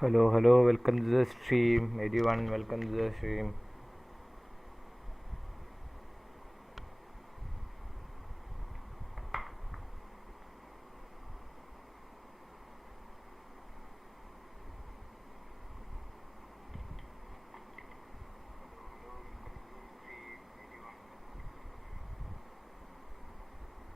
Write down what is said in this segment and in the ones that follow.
Hello, welcome to the stream. Everyone, welcome to the stream.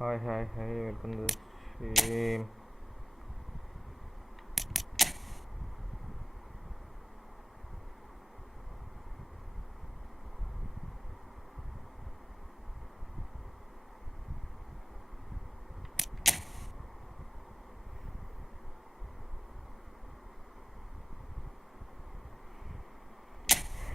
Hi, welcome to the stream.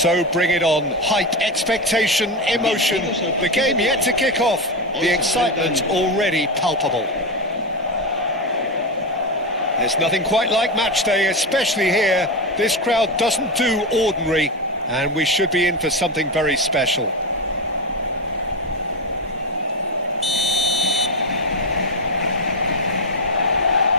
So bring it on. Hype, expectation, emotion. The game yet to kick off. The excitement already palpable. There's nothing quite like match day, especially here. This crowd doesn't do ordinary, and we should be in for something very special.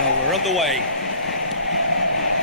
Well, we're underway.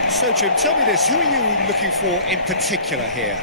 So, Jim, tell me this, who are you looking for in particular here?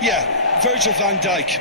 Yeah, Virgil van Dijk.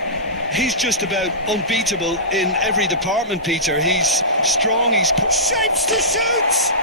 He's just about unbeatable in every department, Peter. He's strong, he's... Shapes to shoot!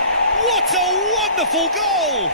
What a wonderful goal!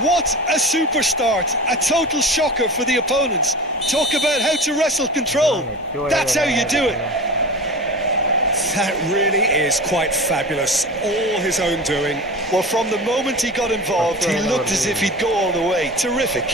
What a super start, a total shocker for the opponents. Talk about how to wrestle control. That's how you do it. That really is quite fabulous, all his own doing. Well, from the moment he got involved, he looked as if he'd go all the way. Terrific.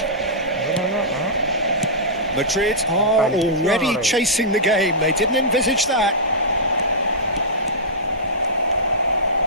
Madrid are already chasing the game. They didn't envisage that.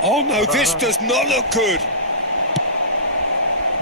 Oh no, this does not look good.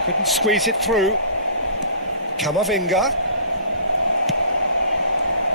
Couldn't squeeze it through. Camavinga.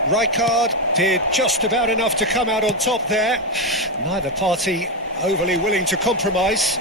Rijkaard did just about enough to come out on top there. Neither party overly willing to compromise.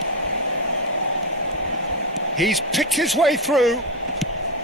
He's picked his way through.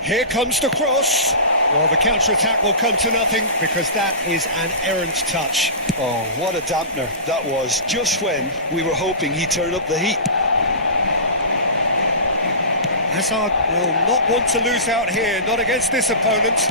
Here comes the cross. Well, the counter-attack will come to nothing because that is an errant touch. Oh, what a dampener that was, just when we were hoping he'd turn up the heat. Hazard will not want to lose out here, not against this opponent.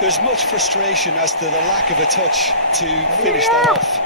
There's much frustration as to the lack of a touch to finish that off.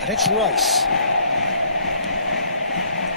And it's Rice.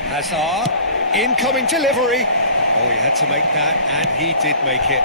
Hazard, incoming delivery. Oh, he had to make that, and he did make it.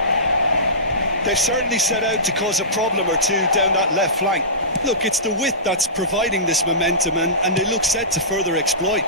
They've certainly set out to cause a problem or two down that left flank. Look, it's the width that's providing this momentum, and they look set to further exploit.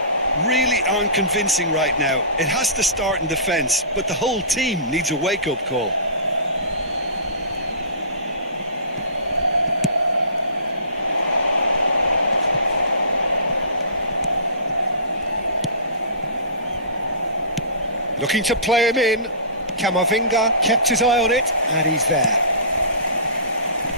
Really aren't convincing right now. It has to start in defence, but the whole team needs a wake-up call. Looking to play him in. Camavinga kept his eye on it, and he's there.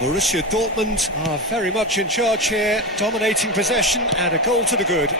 Borussia Dortmund are very much in charge here, dominating possession and a goal to the good.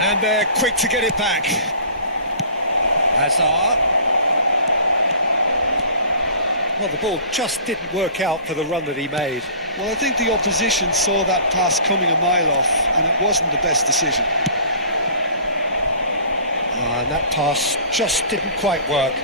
And they're quick to get it back. Hazard. Well, the ball just didn't work out for the run that he made. Well, I think the opposition saw that pass coming a mile off, and it wasn't the best decision. And that pass just didn't quite work.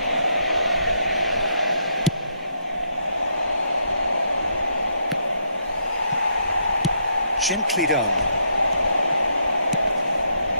Gently done.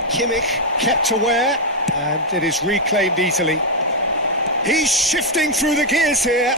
Kimmich kept aware, and it is reclaimed easily. He's shifting through the gears here.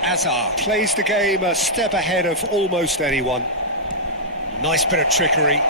Hazard plays the game a step ahead of almost anyone. Nice bit of trickery.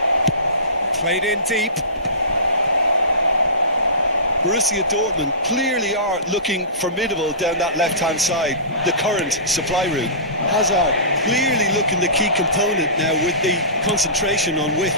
Played in deep. Borussia Dortmund clearly are looking formidable down that left-hand side, the current supply route. Hazard clearly looking the key component now with the concentration on width.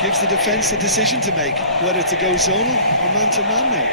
Gives the defence a decision to make, whether to go zonal or man-to-man now.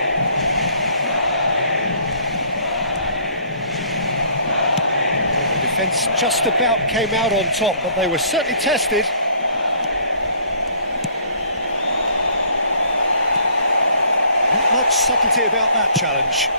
The defence just about came out on top, but they were certainly tested. Not much subtlety about that challenge.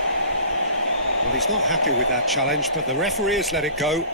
Well, he's not happy with that challenge, but the referee has let it go.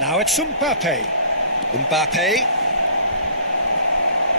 Now it's Mbappe. Mbappe.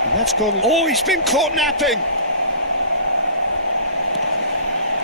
And that's gone... Oh, he's been caught napping!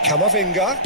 Camavinga.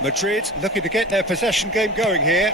Madrid looking to get their possession game going here.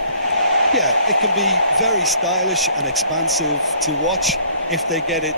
Yeah, it can be very stylish and expansive to watch if they get it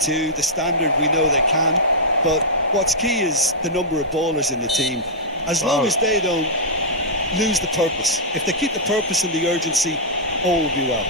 to the standard we know they can, but what's key is the number of bowlers in the team. As long as they don't lose the purpose, if they keep the purpose and the urgency, all will be well.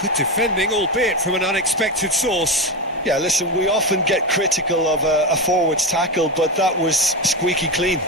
Good defending, albeit from an unexpected source. Yeah, listen, we often get critical of a forward's tackle, but that was squeaky clean.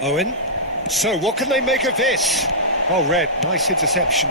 Owen. So what can they make of this? Oh, Red, nice interception.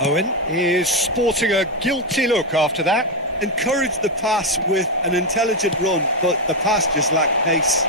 Owen is sporting a guilty look after that. Encouraged the pass with an intelligent run, but the pass just lacked pace.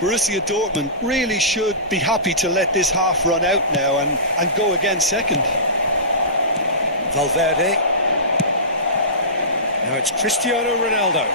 Borussia Dortmund really should be happy to let this half run out now and go again second. Valverde. Now it's Cristiano Ronaldo.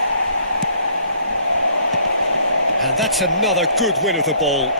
And that's another good win of the ball.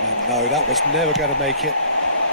And no, that was never going to make it.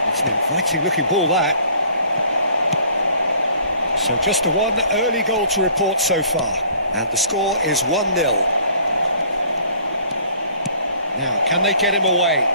It's an inviting looking ball, that. So just a one early goal to report so far. And the score is 1-0. Now, can they get him away?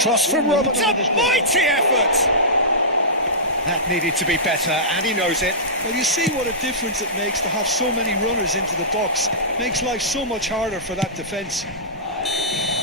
Cross from Roberts. A mighty effort! That needed to be better, and he knows it. Well, you see what a difference it makes to have so many runners into the box. Makes life so much harder for that defence.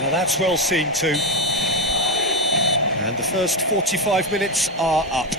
Now that's well seen too. And the first 45 minutes are up.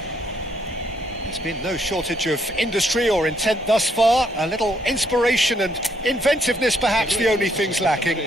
There's been no shortage of industry or intent thus far. A little inspiration and inventiveness perhaps the only things lacking.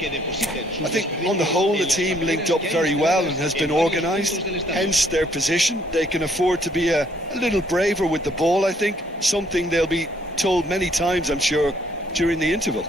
I think on the whole the team linked up very well and has been organised, hence their position. They can afford to be a little braver with the ball, I think, something they'll be told many times, I'm sure, during the interval.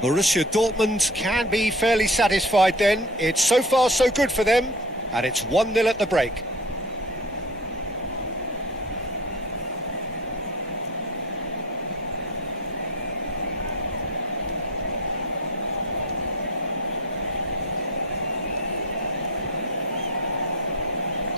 Borussia Dortmund can be fairly satisfied then. It's so far so good for them, and it's 1-0 at the break.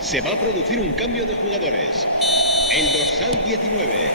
Se va a producir un cambio de jugadores. El dorsal 19.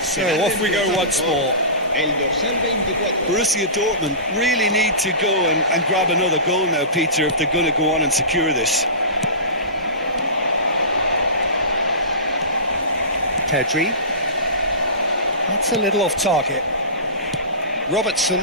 So off we go once more. El dorsal 24. Borussia Dortmund really need to go and grab another goal now, Peter, if they're going to go on and secure this. Pedri. That's a little off target. Robertson.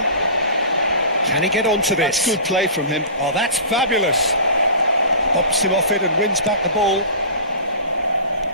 Can he get onto this? That's good play from him. Oh, that's fabulous. Bumps him off it and wins back the ball.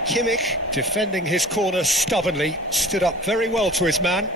Kimmich, defending his corner stubbornly, stood up very well to his man.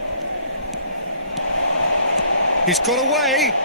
He's got away.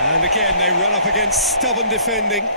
And again, they run up against stubborn defending.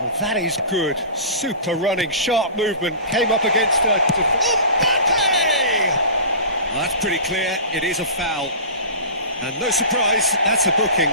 Oh, that is good. Super running, sharp movement. Came up against a... Mbappe! Well, that's pretty clear. It is a foul. And no surprise, that's a booking.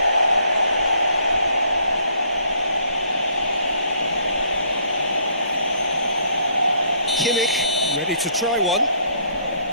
Kimmich, ready to try one.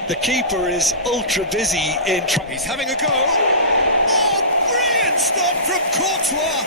The keeper is ultra busy in... He's having a go. Oh, brilliant stop from Courtois.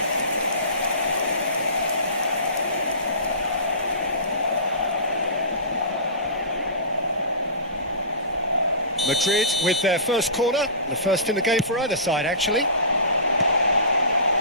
Madrid with their first corner, the first in the game for either side, actually.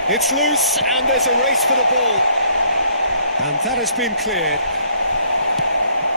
It's loose, and there's a race for the ball. And that has been cleared.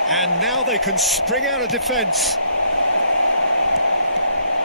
And now they can spring out of defence.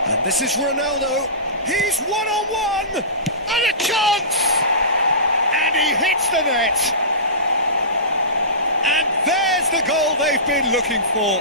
And this is Ronaldo. He's one-on-one! And a chance! And he hits the net. And there's the goal they've been looking for.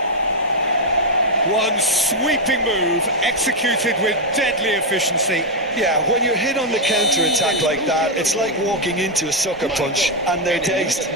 One sweeping move, executed with deadly efficiency. Yeah, when you're hit on the counter-attack like that, it's like walking into a sucker punch, and they're dazed.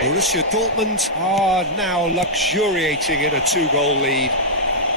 Borussia Dortmund are now luxuriating in a two-goal lead.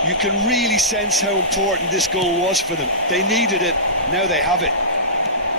You can really sense how important this goal was for them. They needed it, now they have it.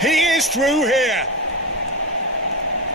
He is through here.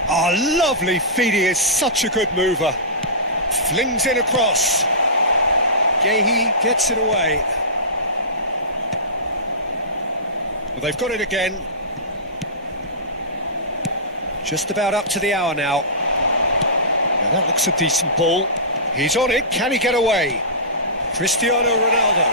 Oh, lovely feed, he is such a good mover. Flings it across. Gehi gets it away. Well, they've got it again. Just about up to the hour now. Now that looks a decent ball. He's on it, can he get away? Cristiano Ronaldo.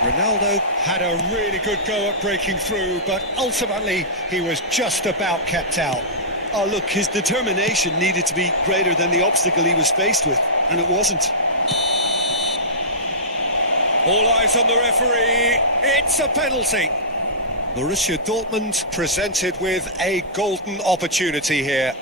Ronaldo had a really good go at breaking through, but ultimately he was just about kept out. Oh, look, his determination needed to be greater than the obstacle he was faced with, and it wasn't. All eyes on the referee. It's a penalty. Borussia Dortmund presented with a golden opportunity here.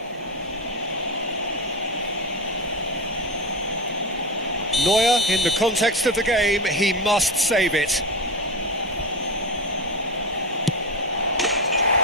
Neuer, in the context of the game, he must save it.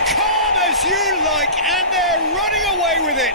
Calm as you like, and they're running away with it.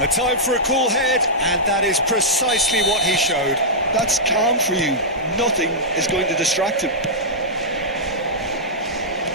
A time for a cool head, and that is precisely what he showed. That's calm for you. Nothing is going to distract him.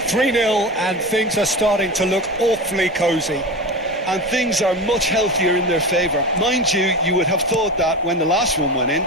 3-0, and things are starting to look awfully cosy. And things are much healthier in their favour. Mind you, you would have thought that when the last one went in.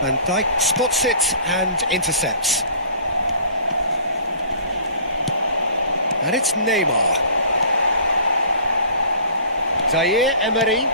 Van Dijk spots it and intercepts. And it's Neymar. Zaire Emery.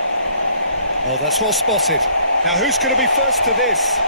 Oh, that's well spotted. Now who's going to be first to this?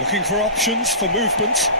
Looking for options for movement.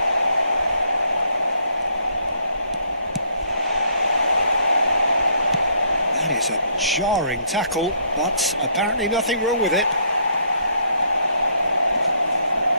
That is a jarring tackle, but apparently nothing wrong with it.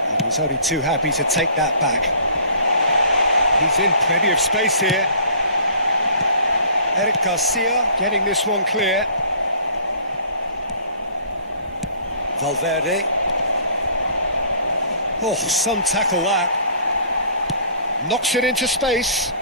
And he was only too happy to take that back. He's in plenty of space here. Eric Garcia getting this one clear. Valverde. Oh, some tackle that. Knocks it into space.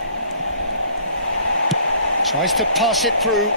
Tries to pass it through.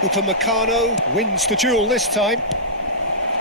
Upamecano wins the duel this time.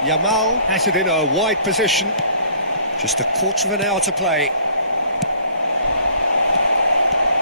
Yamal has it in a wide position. Just a quarter of an hour to play.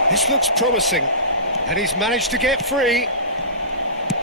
This looks promising. And he's managed to get free.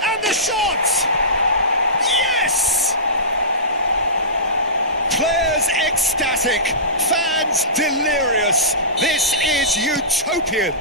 And the shot! Yes! Players ecstatic, fans delirious. This is utopian.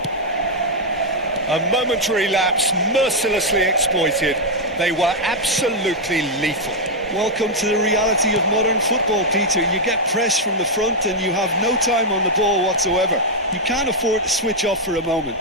A momentary lapse mercilessly exploited. They were absolutely lethal. Welcome to the reality of modern football, Peter. You get press from the front and you have no time on the ball whatsoever. You can't afford to switch off for a moment.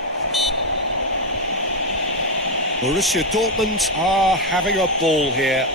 Borussia Dortmund are having a ball here.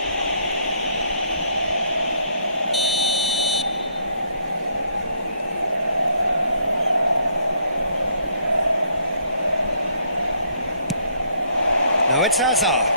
Now it's Hazard.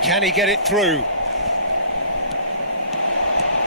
Can he get it through?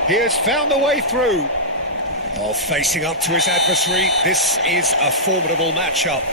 He has found the way through. Oh, facing up to his adversary, this is a formidable matchup.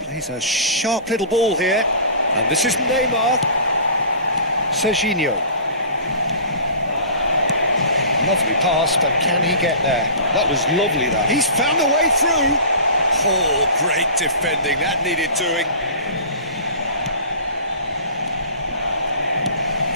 Plays a sharp little ball here, and this is Neymar. Serginho. Lovely pass, but can he get there? That was lovely, that. He's found a way through. Oh, great defending. That needed doing.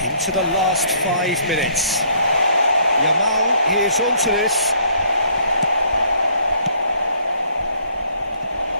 Into the last 5 minutes. Yamal is onto this.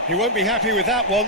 He won't be happy with that one.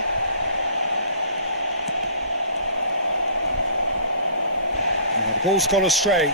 The ball's gone astray.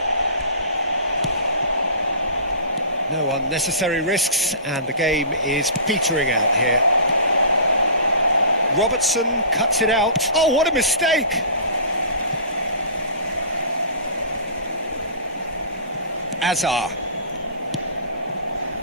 No unnecessary risks, and the game is petering out here. Robertson cuts it out. Oh, what a mistake! Hazard.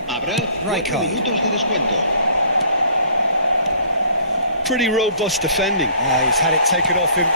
Habrá 4 Rijkaard. minutos de descuento. Pretty robust defending. He's had it taken off him.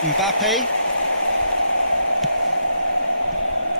Mbappe.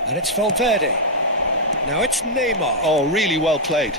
And it's Valverde. Now it's Neymar. Oh, really well played.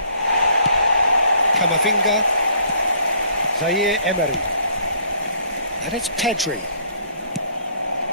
Camavinga. Zaire Emery. And it's Pedri.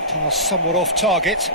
Pass somewhat off target.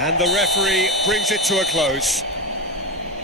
And the referee brings it to a close.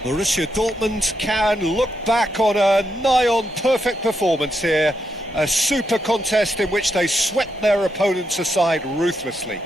Borussia Dortmund can look back on a nigh-on perfect performance here. A super contest in which they swept their opponents aside ruthlessly.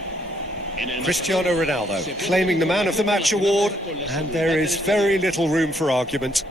Cristiano Ronaldo claiming the Man of the Match award, and there is very little room for argument.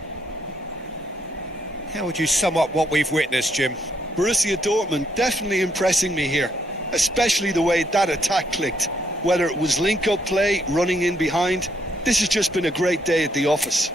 How would you sum up what we've witnessed, Jim? Borussia Dortmund definitely impressing me here, especially the way that attack clicked. Whether it was link-up play, running in behind, this has just been a great day at the office.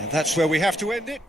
And that's where we have to end it.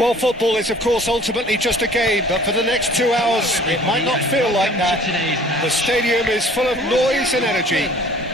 Well, football is, of course, ultimately just a game, but for the next 2 hours, it might not feel like that. The stadium is full of noise and energy.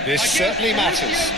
This certainly matters.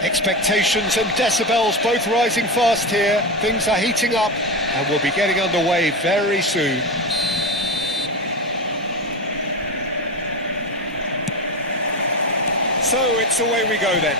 Expectations and decibels both rising fast here. Things are heating up, and we'll be getting underway very soon. So it's away we go then.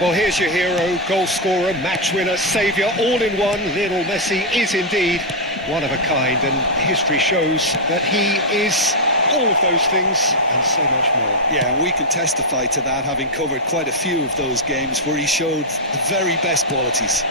Well, here's your hero, goal scorer, match winner, saviour, all in one. Lionel Messi is indeed one of a kind, and history shows that he is all of those things and so much more. Yeah, and we can testify to that, having covered quite a few of those games where he showed the very best qualities.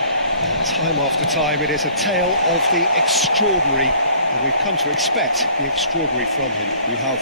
Time after time, it is a tale of the extraordinary, and we've come to expect the extraordinary from him. We have.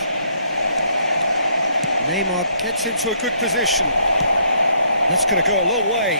Neymar gets into a good position. That's going to go a long way.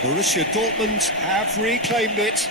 Borussia Dortmund have reclaimed it.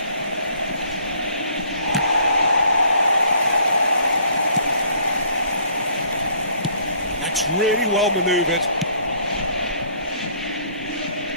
That's really well manoeuvred.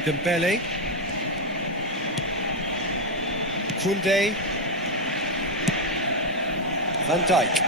Dembele. Koundé. Van Dijk.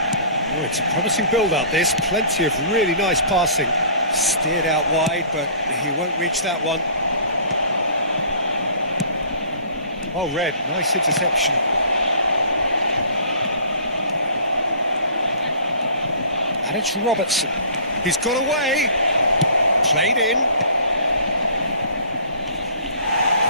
Oh, it's a promising build-up, this. Plenty of really nice passing. Steered out wide, but he won't reach that one. Oh, Red, nice interception. And it's Robertson. He's got away. Played in.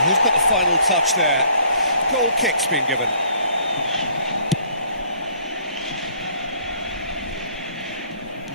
Who's got the final touch there? Goal kick's been given.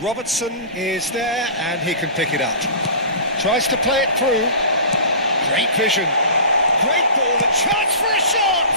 Robertson is there and he can pick it up. Tries to play it through. Great vision. Great ball, a chance for a shot!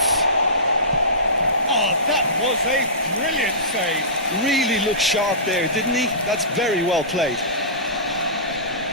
Oh, that was a brilliant save. Really looked sharp there, didn't he? That's very well played.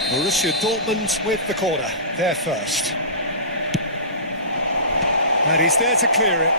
Borussia Dortmund with the corner. They're first. And he's there to clear it.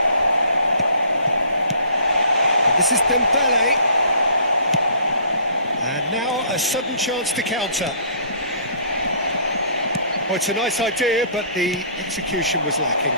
And this is Dembele. And now a sudden chance to counter. Oh, it's a nice idea, but the execution was lacking.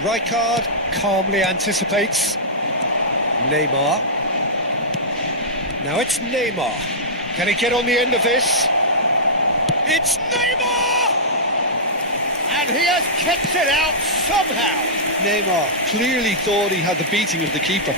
Rijkaard calmly anticipates. Neymar. Now it's Neymar. Can he get on the end of this? It's Neymar! And he has kept it out somehow. Neymar clearly thought he had the beating of the keeper.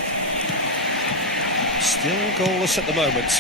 Still goalless at the moment.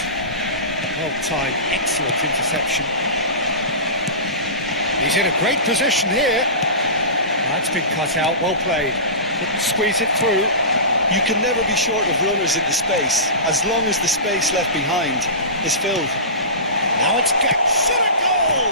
Well timed, excellent interception. He's in a great position here. That's been cut out, well played. Couldn't squeeze it through. You can never be short of runners in the space, as long as the space left behind is filled. Now it's shot a goal!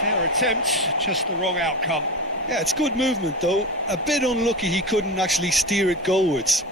Fair attempt, just the wrong outcome. Yeah, it's good movement though. A bit unlucky he couldn't actually steer it goalwards.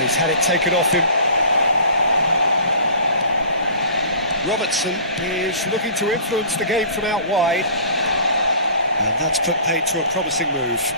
He's had it taken off him. Robertson is looking to influence the game from out wide. And that's put paid to a promising move.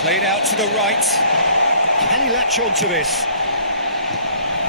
Played out to the right. Can he latch on to this?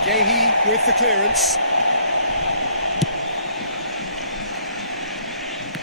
Gehi with the clearance.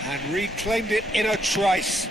And reclaimed it in a trice.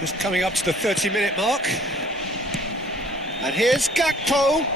Just coming up to the 30-minute mark. And here's Gakpo.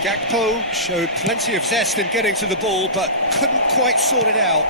Gakpo showed plenty of zest in getting to the ball, but couldn't quite sort it out.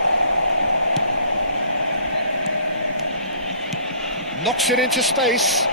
Knocks it into space.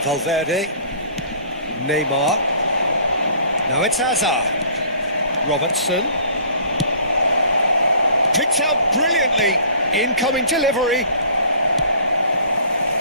Valverde. Neymar. Now it's Hazard. Robertson. Picked out brilliantly. Incoming delivery.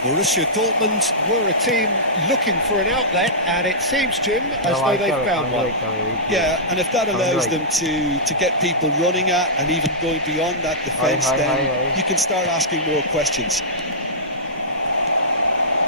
Borussia Dortmund were a team looking for an outlet, and it seems, Jim, as though they've found one. Yeah, and if that allows them to get people running at and even going beyond that defence, then you can start asking more questions.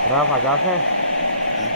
And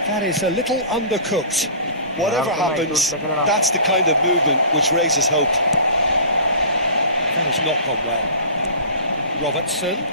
that is a little undercooked. Whatever happens, that's the kind of movement which raises hope. That has not gone well. Robertson.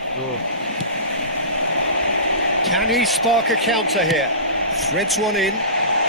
Can he spark a counter here? Threads one in.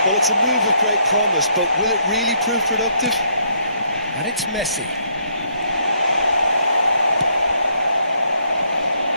Well, it's a move of great promise, but will it really prove productive? And it's Messi.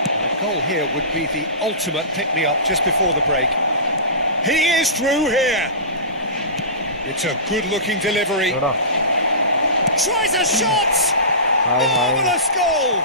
And a goal here would be the ultimate pick-me-up just before the break. He is through here. It's a good-looking delivery. Tries a shot! Marvellous goal!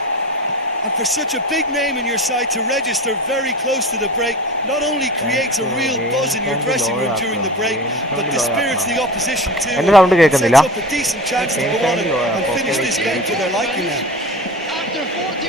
And for such a big name in your side to register very close to the break, not only creates a real buzz in your dressing room during the break, but dispirits the opposition too. It sets up a decent chance to go on and finish this game to their liking now.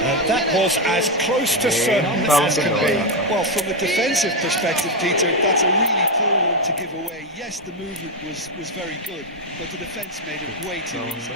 And that was as close to certain as can be. Well, from a defensive perspective, Peter, that's a really poor one to give away. Yes, the movement was very good, but the defence made it way too easy.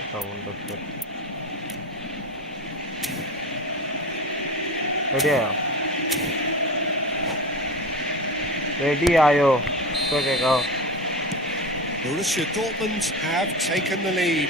Ready ayo. Borussia Dortmund have taken the lead.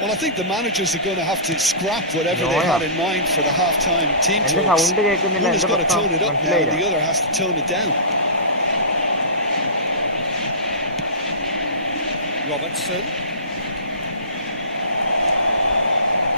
Well, I think the managers are going to have to scrap whatever they had in mind for the half-time team എൻ്റെ talks. Sound കേൾക്കുന്നില്ല, One has എൻ്റെ got to പ്രശ്നം tone it up now, and the മനസ്സിലായില്ല. other has to tone it down.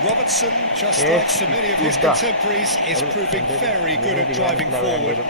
Robertson, just like so many of his contemporaries, is proving very good at driving forward.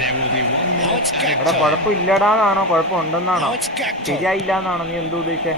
There will be 1 Now minute it's added എടാ time. കുഴപ്പമില്ലടാന്നാണോ കുഴപ്പമുണ്ടെന്നാണോ Now it's Gakpo. ശരിയായില്ല എന്നാണോ നീ എന്ത് ഉദ്ദേശിച്ചേ?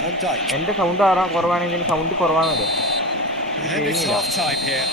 Van Dijk. എന്റെ sound കുറവാണെങ്കിൽ sound കുറവാന്നല്ലേ? And it's half-time here.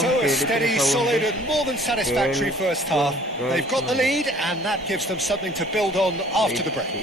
So a steady, solid and more than satisfactory first half. They've got the lead and that gives them something to build on after the break.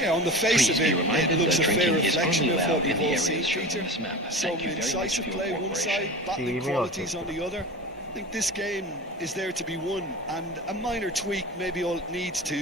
Yeah, on the face Please of be it, reminded it looks that a fair drinking is reflection only of what allowed in we've the all seen, areas shown Peter. on this map. Some Thank you very much incisive for your play one cooperation. side, battling qualities on the other. I think this game is there to be won, and a minor tweak maybe all it needs to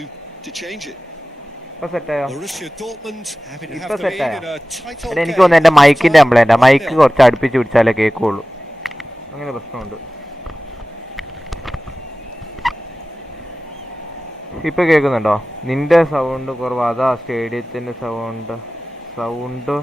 change it. ഇപ്പൊ സെറ്റായോ? Borussia Dortmund having to ഇപ്പൊ have the lead സെറ്റായോ? in a tight old എടാ എനിക്ക് game. തോന്നുന്നു എന്റെ മൈക്കിന്റെ complaint. Mic കുറച്ച് അടുപ്പിച്ച് പിടിച്ചാലേ കേൾക്കുള്ളൂ. അങ്ങനെ പ്രശ്നമുണ്ട്. ഇപ്പൊ കേൾക്കുന്നുണ്ടോ? നിന്റെ സൗണ്ട് കുറവ്, അതാ സ്റ്റേഡിയത്തിന്റെ സൗണ്ട്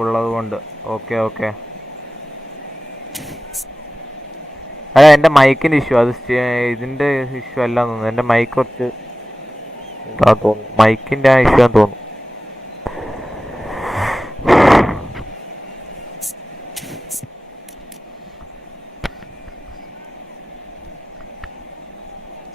ഉള്ളത് കൊണ്ട്. Okay okay. അല്ല എൻ്റെ മൈക്കിൻ്റെ ഇഷ്യൂ, അത് ഇതിൻ്റെ ഇഷ്യൂ അല്ല തോന്നുന്നു. എൻ്റെ മൈക്ക് കുറച്ച് എന്താ തോന്നുന്നു, മൈക്കിൻ്റെ ആ ഇഷ്യൂ ആണെന്ന് തോന്നുന്നു.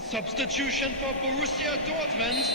Substitution for Borussia Dortmund,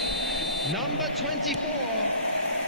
number 24,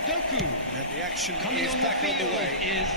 Doku. And the action Coming is on the back on the field way. is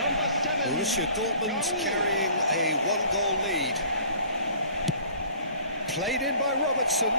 number 7. Borussia Dortmund Varane. carrying a one-goal lead. Played in by Robertson.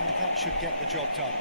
And that should get the job done.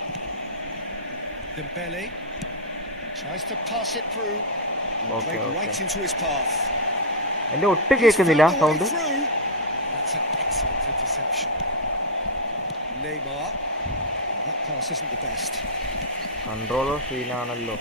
Dembele tries to pass it through. Okay, Played okay. right into his path. എൻ്റെ ഒട്ടും കേൾക്കുന്നില്ല He's found sound. the way through. That's an excellent interception. Neymar. That pass isn't the best. Controller സീനാണല്ലോ.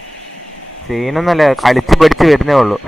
സീനൊന്നല്ല, കളിച്ച് പഠിച്ച് വരുന്നേ ഉള്ളൂ.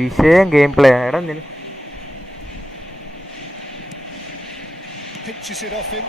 വിഷയം ഗെയിം പ്ലേ. എടാ Pinches it off him.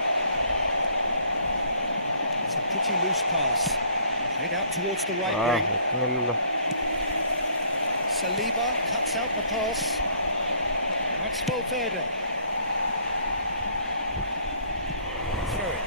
It's a pretty loose pass. Played out towards the right wing. എത്തുന്നില്ലല്ലോ. Saliba cuts out the pass. That's Valverde. Through it.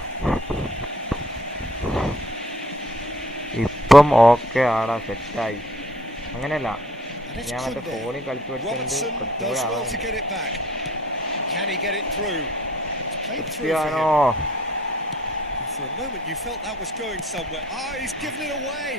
ഇപ്പം okay ആടാ, സെറ്റായി. അങ്ങനെയല്ല, And it's ഞാൻ മറ്റേ Koundé. ഫോണിൽ കളിച്ച് Robertson പഠിച്ചത് does well to get it back. Can he get it through? It's played through for Cristiano. him. For a moment you felt that was going somewhere. Ah, he's given it away.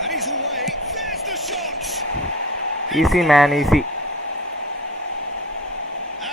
And he's away. There's the shot. Easy man, easy.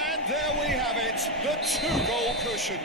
And there we have it. The two-goal cushion.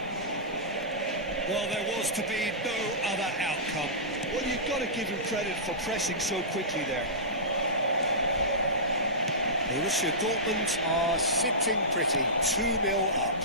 Well, there was to be no other outcome. Well, you've got to give him credit for pressing so quickly there. Borussia Dortmund are sitting pretty, 2-0 up.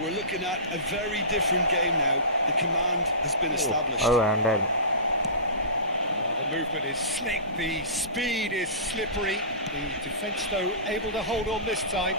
We're looking at a very different game now. The command has been established. അത് വേണ്ടായിരുന്നു. The movement is slick, the speed is slippery. The defence, though, able to hold on this time.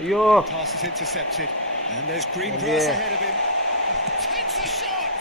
അയ്യോ, Pass is intercepted. And there's green Oh, grass yeah. ahead of him. Takes a shot!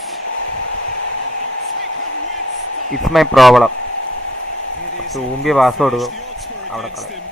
Taken with style. It's my problem. It is തൂമ്പിയ pass കൊടുക്കും, the odds were അവിടെ against കളയും. him.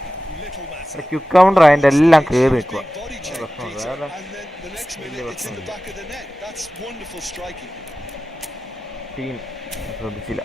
Little matter. Quick counter അതിൻ്റെ എല്ലാം കയറി നിൽക്കുക. Big body check, പ്രശ്നമുണ്ട്. Peter, വേറെ and then the next വലിയ minute it's in the പ്രശ്നമില്ല. back of the net. That's wonderful striking. Team ശ്രദ്ധിച്ചില്ല.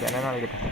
ജനം കളിക്കട്ടെ.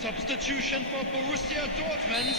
Substitution for Borussia Dortmund,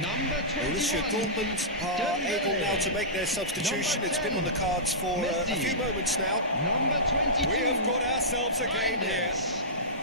number 21. Borussia Dortmund are able now to make their substitution. It's been on the cards for a few moments now. Number 22. We have got ourselves a game here.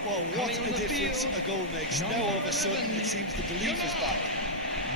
Well, what a difference a goal makes. Now all of a sudden it seems the belief is back.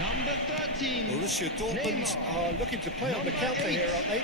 Number 13. Borussia Dortmund are looking to play on the counter here, aren't they?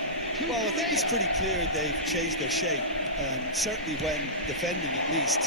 Well, I think it's pretty clear they've changed their shape, certainly when defending at least,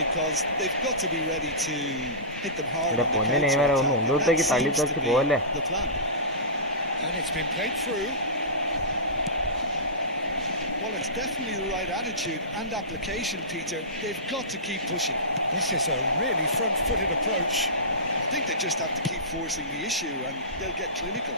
because they've got to be ready to hit them hard. ഇവിടെ on the പൊന്നെ counter നെയ്മറെ attack, ഒന്ന് and മുന്നോട്ടേക്ക് that തള്ളി seems to തച്ച് be പോലെ. the plan. And it's been played through. Well, it's definitely the right attitude and application, Peter. They've got to keep pushing. This is a really front-footed approach. I think they just have to keep forcing the issue and they'll get clinical.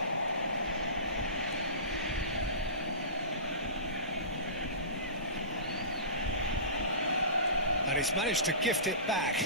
And he's managed to gift it back.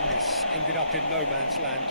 And it's ended up in no man's land.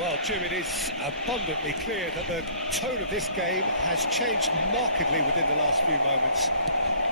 Well, Jim, it is abundantly clear that the tone of this game has changed markedly within the last few moments.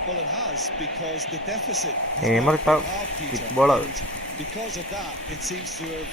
Well, it has, because the deficit Aimer has now ta- been halved, Peter, footballer. and because of that, it seems to have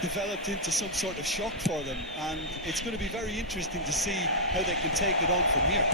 developed into some sort of shock for them, and it's going to be very interesting to see how they can take it on from here.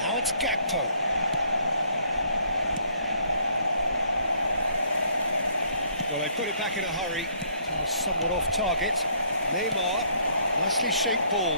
Now it's Gakpo. Well, they put it back in a hurry. Somewhat off target. Neymar, nicely shaped ball.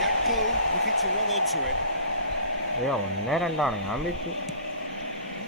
Gakpo looking to run onto it.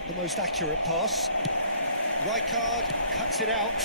The most accurate pass. Rijkaard cuts it out.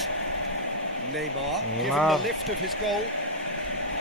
Neymar given the lift of his goal.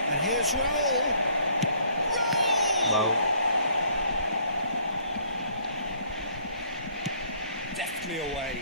And here's Raul. Raul! Deftly away.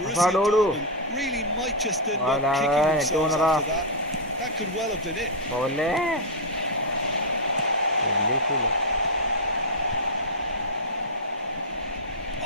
Borussia Dortmund really might just end up kicking themselves after that. That could well have been it.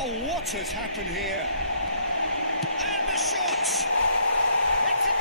Oh, what has happened here? And the shot! It's a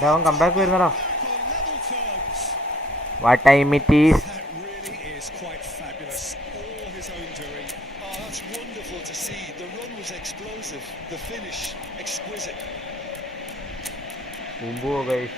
goal! Come back on level terms. What time it is? That really is quite fabulous. All his own doing. Oh, that's wonderful to see. The run was explosive, the finish exquisite. Umbu guys.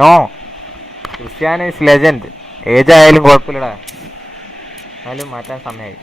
No. Cristiano is legend. Age ആയാലും കുഴപ്പമില്ലടാ. എന്നാലും മാറ്റാൻ സമയമായി.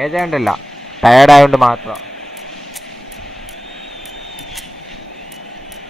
Age ആയതുകൊണ്ടല്ല, tired ആയതുകൊണ്ട് മാത്രം.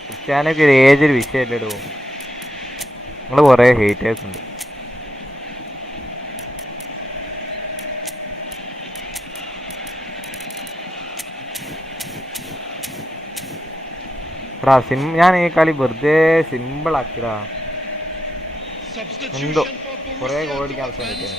ക്രിസ്ത്യാനോക്ക് ഒരു age ഒരു വിഷയമല്ലേ ഇടുമോ? നിങ്ങൾ കുറേ ഹേറ്റേഴ്സ് ഉണ്ട്. ഞാൻ ഈ കളി വെറുതെ സിമ്പിൾ ആക്കിടാ. എന്തോ കുറേ ഗോളടിക്കാൻ അവസരം കിട്ടിയത്.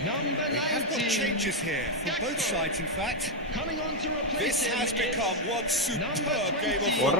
We have got changes here from both sides, in fact. This has become one superb game of football.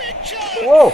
Big chance! Oh!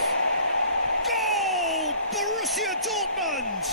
Goal! Borussia Dortmund!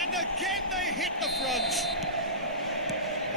And again they hit the front.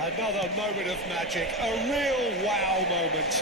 Another moment of magic, a real wow moment.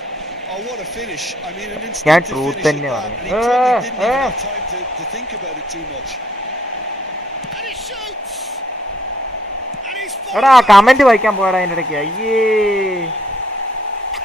Oh, what a finish. I mean, an instinctive finish at that. And he probably didn't even have time to think about it too much. And he shoots! And he's എടാ comment വായിക്കാൻ പോയടാ അതിൻ്റെ ഇടയ്ക്ക്. അയ്യേ,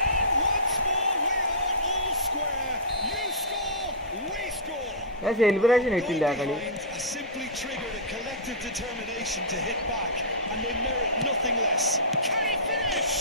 And once more we are all square. You score, we score. ഞാൻ celebration ഇട്ടില്ല ആ കളി. Behind has simply triggered a collective determination to hit back, and they merit nothing less. Can he finish?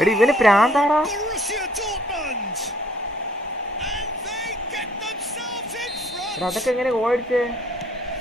എടി ഇവന് പ്രാന്താടാ. Borussia Dortmund! And they get themselves in front! എടാ അതൊക്കെ എങ്ങനെ ഗോളടിച്ചേ?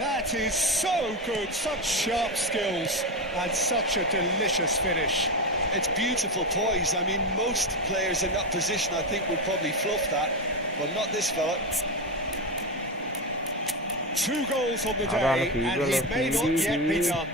That is so good, such sharp skills and such a delicious finish. It's beautiful poise. I mean, most players in that position, I think, would probably fluff that, but not this fella. 2 goals on the day, and he may not yet be done.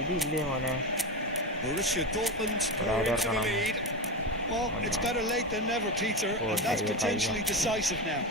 ഇതില്ലേ മോനെ? Borussia Dortmund going into the lead. Well, it's better late than never, Peter, and that's potentially decisive now.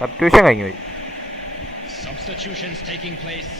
Substitution കഴിഞ്ഞു പോയി. Substitutions taking place.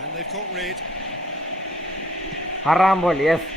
And they've got rid. Haram ball, yes.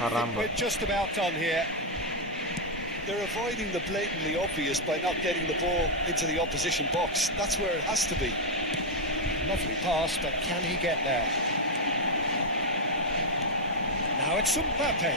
Haram ball. We're just about done here. They're avoiding the blatantly obvious by not getting the ball into the opposition box. That's where it has to be. Lovely pass, but can he get there? Now it's Mbappe,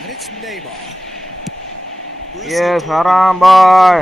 and it's Neymar. Yes, haram boy.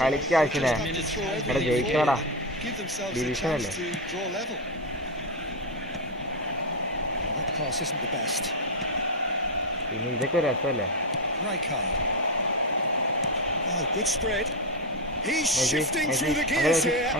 കളിക്ക് ആശിനെ ഇവിടെ ജയിക്കണടാ division അല്ലേ. That pass isn't the best. പിന്നെ ഇതൊക്കെ രസമല്ലേ. Rijkaard. Oh, good spread. He's shifting through the gears here.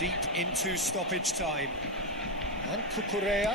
Deep into stoppage time. And Cucurella.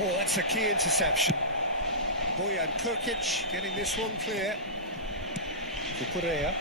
Oh, that's a key interception. Bojan Krkic getting this one clear. Cucurella.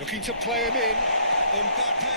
Looking to play him in. Mbappe.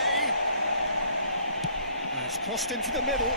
Has crossed into the middle.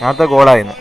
ഞാനത്തെ ഗോളായിരുന്നു.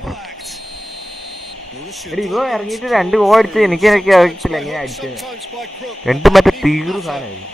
എടി ഇവ ഇറങ്ങിയിട്ട് 2 goal അടിച്ചത് എനിക്ക് അറിയത്തില്ല എങ്ങനെ അടിച്ചത്. 2 മറ്റേ തീർ സാധനമായിരുന്നു.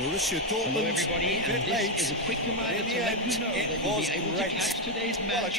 Hello everybody, and this is a quick reminder to let you know that you'll be able to catch today's match.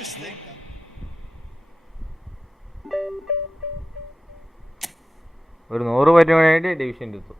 ഒരു 100 പരിപാടി ഡിവിഷൻ എടുത്തു.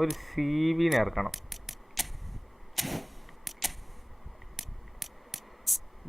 ഒരു CV ഇറക്കണം.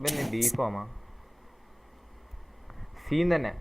പിന്നെ ഡി ഫോമാ സീൻ തന്നെ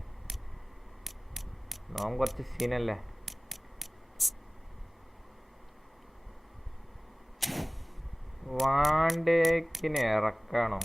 നോം കുറച്ച് സീനല്ലേ. വാണ്ടേക്കിനെ ഇറക്കണോ?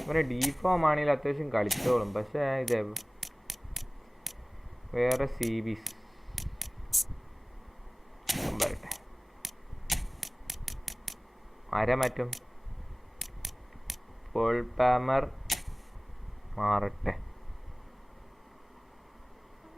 ഇവരെ ഡി ഫോം ആണെങ്കിൽ അത്യാവശ്യം കളിച്ചോളും. പക്ഷേ ഇത് വേറെ CBs വരട്ടെ. ആരെ മാറ്റും? പോൾ പാമർ മാറട്ടെ.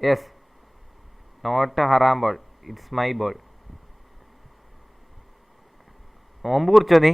യെസ്, നോട്ട് ഹറാം ബോൾ, ഇറ്റ്സ് മൈ ബോൾ. നോമ്പ് കുറിച്ചോ? നീ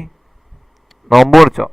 നോമ്പ് കുറിച്ചോ?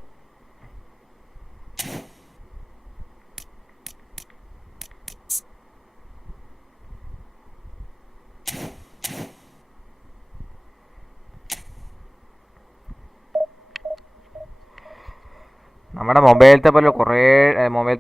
നമ്മുടെ മൊബൈലത്തെ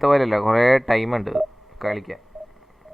പോലെയല്ല, കുറേ ടൈമുണ്ട് കളിക്കാൻ,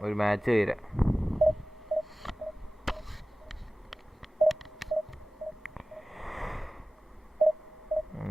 ഒരു മാച്ച് തീരാൻ.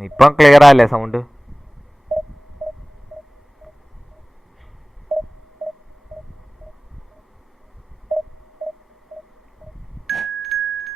ഇപ്പം ക്ലിയർ ആല്ലേ സൗണ്ട്?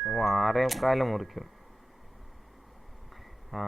ഓ 6:15 മുറിക്കും. ആ,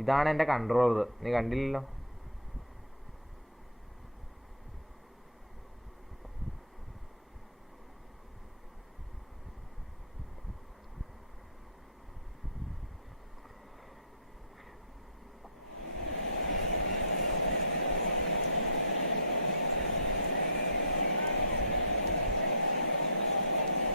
ഇതാണ് എൻ്റെ കൺട്രോളർ. നീ കണ്ടില്ലല്ലോ.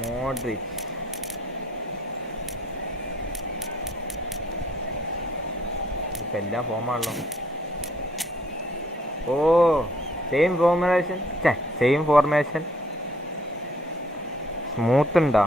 മോഡ്രിച്ച്, ഇപ്പം എല്ലാം ഫോമാണല്ലോ. ഓ, സെയിം ഫോർമേഷൻ സ്മൂത്ത് ഉണ്ടാ?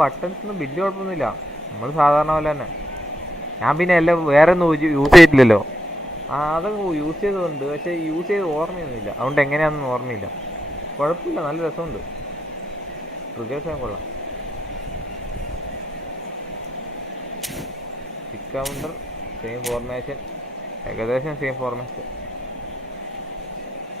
ബട്ടൺസ് ഒന്നും വലിയ കുഴപ്പമൊന്നുമില്ല, നമ്മൾ സാധാരണ പോലെ തന്നെ. ഞാൻ പിന്നെ എല്ലാം വേറെ ഒന്നും യൂസ് ചെയ്തിട്ടില്ലല്ലോ. അതൊക്കെ യൂസ് ചെയ്തതുണ്ട്, പക്ഷേ യൂസ് ചെയ്ത് ഓർമ്മയൊന്നുമില്ല. അതുകൊണ്ട് എങ്ങനെയാണെന്ന് ഓർമ്മയില്ല. കുഴപ്പമില്ല, നല്ല രസമുണ്ട്. ട്രിഗേഴ്സ് കൊള്ളാം. പിക്ക് കൗണ്ടർ സെയിം ഫോർമേഷൻ, ഏകദേശം same formation.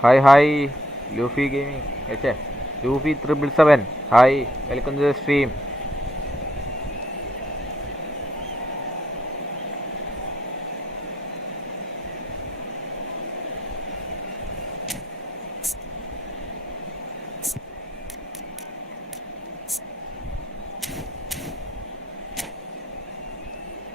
Hi, Luffy Gaming. Hey, Luffy 777. Hi, welcome to the stream.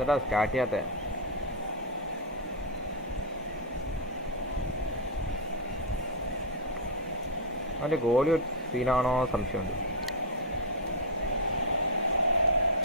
എന്താ സ്റ്റാർട്ട് ചെയ്യാത്ത അവൻ്റെ ഗോളി സീനാണോ സംശയമുണ്ട്.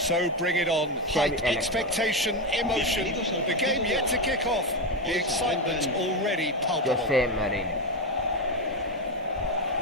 So bring it on. Height, expectation, emotion. The game yet to kick off. The excitement already palpable.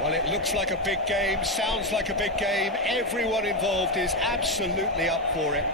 Well, it looks like a big game, sounds like a big game. Everyone involved is absolutely up for it.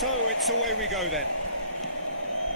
So it's away we go then.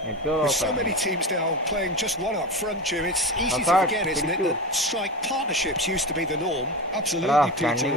With so many teams now playing just one up front, Jim, it's easy to forget, isn't it, that strike partnerships used to be the norm. Absolutely, Peter.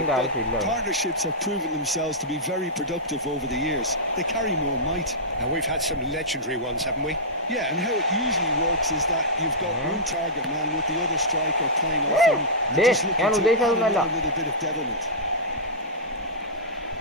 But partnerships have proven themselves to be very productive over the years. They carry more might. And we've had some legendary ones, haven't we? Yeah, and how it usually works is that you've got one target man with the other striker playing off him and just looking to add a little bit of devilment.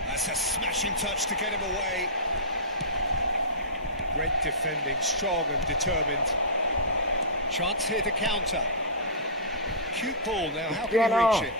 That's a smashing touch to get him away. Great defending, strong and determined. Chance here to counter. Cute ball now, how can he reach it?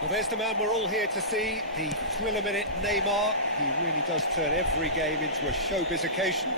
Well, there's the man we're all here to see, the thriller-minute Neymar. He really does turn every game into a showbiz occasion.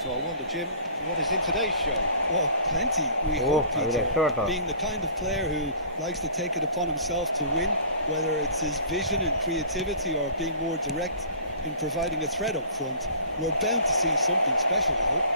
So I wonder, Jim, what is in today's show? Well, plenty, we hope, Peter. Being the kind of player who likes to take it upon himself to win, whether it's his vision and creativity or being more direct in providing a threat up front, we're bound to see something special, I hope.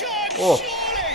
Surely!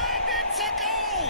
And it's a goal!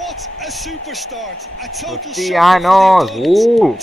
What a super start! A total Cristianos!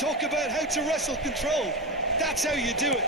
Talk about how to wrestle control. That's how you do it.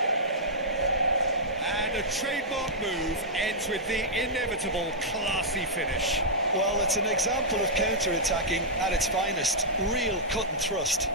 And a trademark move ends with the inevitable classy finish. Well, it's an example of counter-attacking at its finest. Real cut and thrust.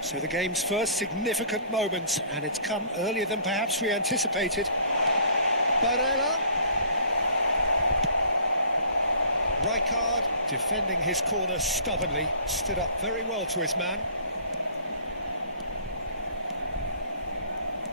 So the game's first significant moment, and it's come earlier than perhaps we anticipated. Varane. Rijkaard, defending his corner stubbornly, stood up very well to his man.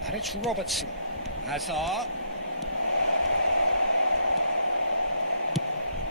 And it's Robertson. Hazard.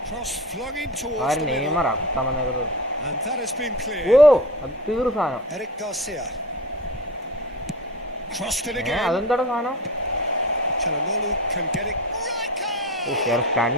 Cross flung in towards the middle. And that has been cleared. Eric Garcia. Crossed it again. Çalhanoğlu can get it. Rijkaard!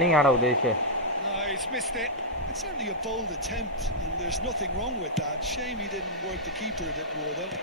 No, he's missed it. It's certainly a bold attempt, and there's nothing wrong with that. Shame he didn't work the keeper a bit more, though.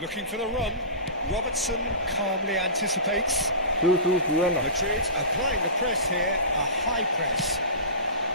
Looking for the run. Robertson calmly anticipates. Madrid applying the press here, a high press.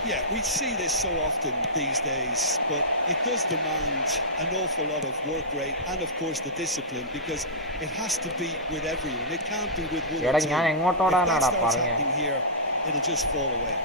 Yeah, we see this so often these days, but it does demand an awful lot of work rate and, of course, the discipline, because it has to be with everyone. It can't be with one or two. If that starts happening here, it'll just fall away.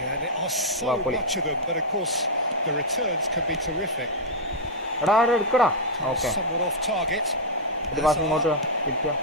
Yeah, and there are so much of them, but of course, the returns can be terrific. Somewhat off target.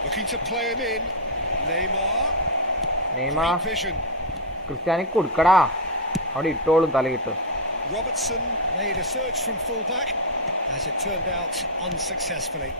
Looking to play him in. Neymar. Vision. Robertson made a surge from fullback, as it turned out unsuccessfully.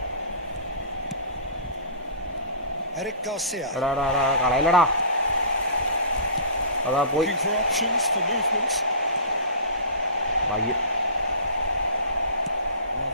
Eric Garcia. Looking for options for movement. Well,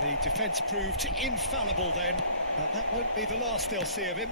the defence proved infallible then, but that won't be the last they'll see of him.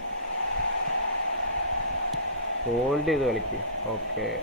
Okay.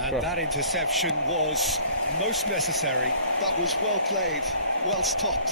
And that interception was most necessary. That was well played, well stopped.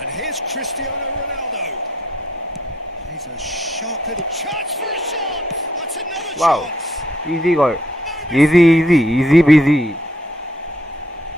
And here's Cristiano Ronaldo. He's a sharp little chance for a shot. That's another Wow. chance. Easy goal. Easy busy.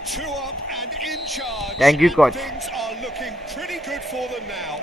2 up and in charge. Thank you, and coach. Things are looking pretty good for them now.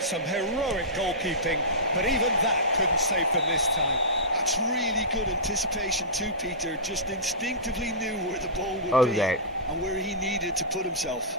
Some heroic goalkeeping, but even that couldn't save them this time. That's really good anticipation too, Peter. Just instinctively knew where the ball would be Offside. and where he needed to put himself.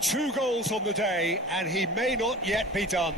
2 goals on the day, and he may not yet be done.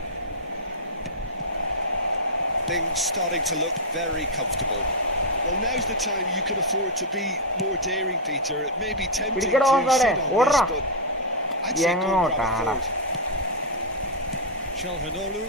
Things starting to look very comfortable. Well, now's the time you can afford to be more daring, Peter. It may be tempting to Pidikkada sit ovare. on this, Orra. but I'd say go and grab it Engottada. forward. Çalhanoğlu.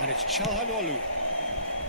And it's Çalhanoğlu.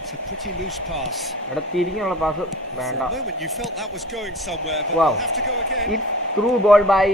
It's a pretty loose pass. എടാ തിരിഞ്ഞുള്ള pass For വേണ്ട. a moment you felt that was going somewhere, but Wow. they'll have to go again. It's through ball by.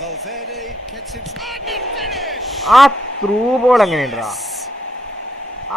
Valverde gets in and the finish! ആ through ball എങ്ങനെയുണ്ടാ?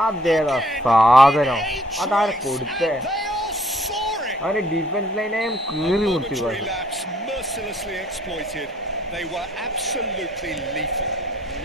അതേതാ സാധനം? അതാരെ കൊടുത്തേ? They all saw it! അവന് defence ലൈനെയും A കീറി മുട്ടി momentary lapse mercilessly exploited. They were absolutely lethal.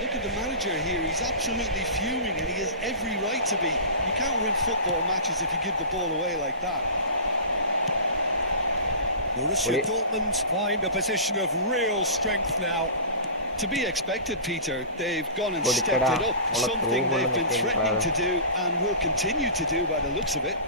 Look at the manager here. He's absolutely fuming, and he has every right to be. You can't win football matches if you give the ball away like that. Borussia Dortmund find a position of real strength now. To be expected, Peter. They've gone and But stepped it it's up. all a Something through they've ball been in the threatening game, to do and will continue to do by the looks of it.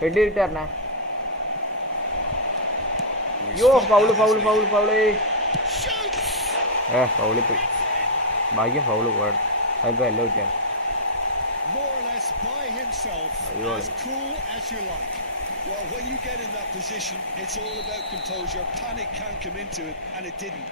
Head ഇട്ടാ. യോ foul. Shoots! ഫൗളി പോയി. ഭാഗ്യം foul പോയ. അതിപ്പോ എല്ലാം കിട്ടിയാണ്. More or less by himself, Really? as cool as you like. Well, when you get in that position, it's all about composure. Panic can't come into it, and it didn't.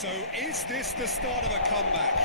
So is this the start of a comeback?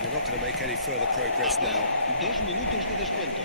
You're not going to make any further progress now. 2 minutos de descuento.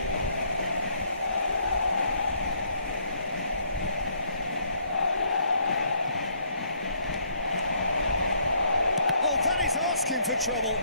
Oh, that is asking for trouble.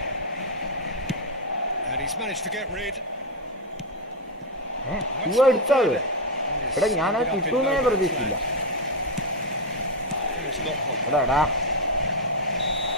And he's managed to get rid. Shoe എടുത്തത്. എടാ ഞാനത് കിട്ടുമെന്നേ പ്രതീക്ഷിച്ചില്ല. It's not possible. എടാ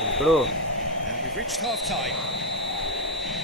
കിട്ടൂ. And we've reached half-time.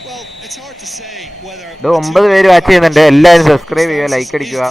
Well, it's hard to say whether ഇത് 9 പേര് watch ചെയ്യുന്നുണ്ട്. എല്ലാവരും സബ്സ്ക്രൈബ് ചെയ്യുക, ലൈക്ക് അടിക്കുക,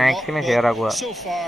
മാക്സിമം ഷെയർ ആക്കുക. So far,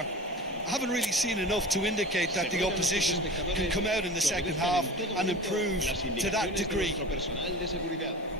I haven't really seen enough to indicate that the opposition can come out in the second half and improve to that degree.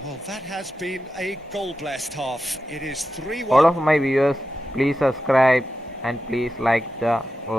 Well, that has been a goal-blessed half. It is 3-1. All of my viewers, please subscribe and please like the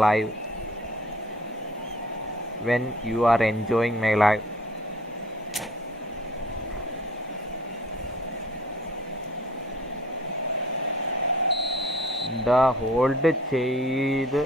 live when you are enjoying my live. Hold ചെയ്ത്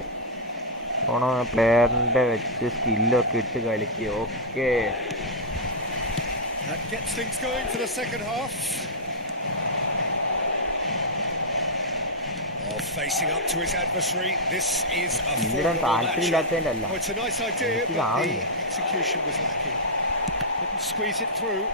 പ്ലെയറിന്റെ വെച്ച് സ്കില്ലൊക്കെ ഇട്ട് കളിക്കുക. Okay, That gets things going for the second half. Oh, facing up to his adversary. This is a ഇവിടം formidable match. താല്പര്യമില്ലാത്തതിൻ്റെ അല്ല, Oh, it's a nice idea, എനിക്ക് but the കാണുന്നില്ല. execution was lacking. Couldn't squeeze it through.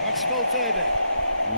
That's Valverde.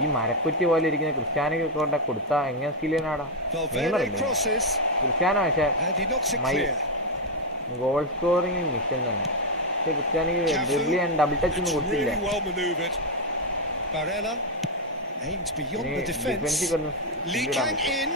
ഈ മരക്കുറ്റി പോലെ ഇരിക്കുന്ന ക്രിസ്ത്യാനിക്ക് കൊണ്ട് കൊടുത്താൽ എങ്ങനെ സ്കിൽ ചെയ്യാനാടാ? Valverde crosses, ക്രിസ്ത്യാനോ പക്ഷേ and he knocks it My- clear. Goal scoring mission തന്നെ. പക്ഷേ ക്രിസ്ത്യാനിക്ക് ഡ്രിബിൾ ചെയ്യാൻ ഡബിൾ ടച്ച് ഒന്നും It's കൊടുത്തില്ല. really well manoeuvred. Barella aims beyond the defence. ഡിഫൻസിൽ Lee Kang in.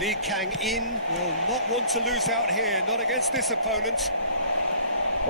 Lee Kang in will not want to lose out here, not against this opponent.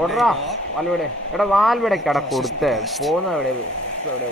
ഓടറാ വാൽവിടെ. എടാ വാൽവിടേക്ക് അട കൊടുത്ത് പോകുന്ന എവിടെ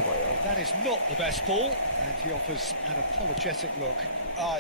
പോയോ? That is not the best ball, and he offers an apologetic look.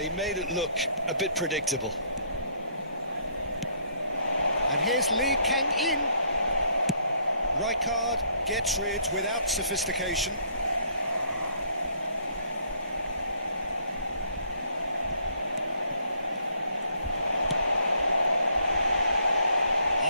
He made it look a bit predictable. And here's Lee Kang in. Rijkaard gets rid without sophistication.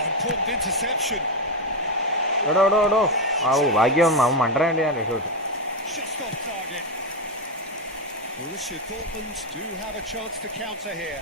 Important interception. എടോ ഭാഗ്യം അവൻ മണ്ടര വേണ്ടി ഞാൻ രക്ഷപ്പെട്ടു. Just off target. Borussia Dortmund do have a chance to counter here.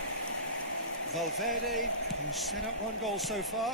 Valverde, who's set up 1 goal so far,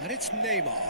and it's Neymar.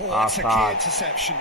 Oh, that's a key interception.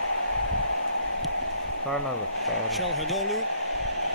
Calhanoglu.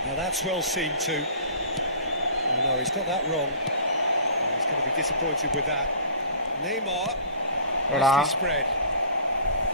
Now that's well seen too. Oh no, he's got that wrong. He's going to be disappointed with that. Neymar. Risky spread.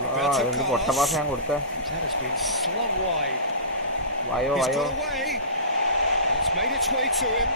Roberto Carlos. That has been slung wide. He's got away. It's made its way to him.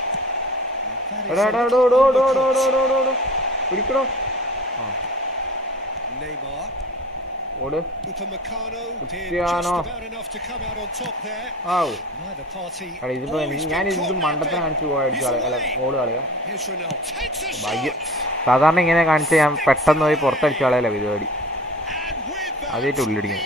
Neymar. Upamecano did just about enough to come out on top there. Neither party. Here's Ronaldo. Takes a shot. സാധാരണ ഇങ്ങനെ കാണിച്ച് ഞാൻ പെട്ടെന്ന് പോയി പുറത്തടിച്ച ആളല്ല പരിപാടി. ആദ്യമായിട്ട് ഉള്ളിടിക്കും.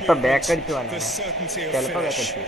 ഇപ്പൊ ബാക്ക് അടിച്ചു വന്നു, ചിലപ്പോ ബാക്ക് അടിച്ചു.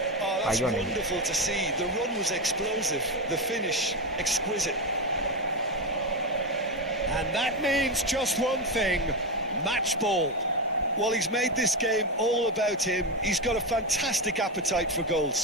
And that means just one thing, match ball. Well, he's made this game all about him. He's got a fantastic appetite for goals.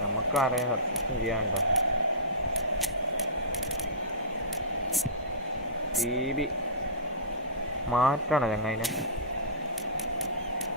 നമുക്കറിയാം സത്യം ചെയ്യാനുണ്ടോ. ടി വി മാറ്റണം ചങ്ങായിനെ.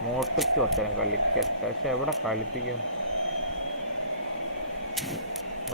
മോട്ടിച്ച് വച്ചരം കളിക്കട്ടെ, പക്ഷെ എവിടെ കളിപ്പിക്കും?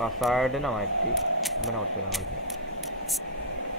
റസാഡിനെ മാറ്റി ഇവനെ വച്ചരം കളിക്കാം.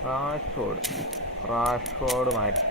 റാഷ്ഫോർഡ് മാറ്റി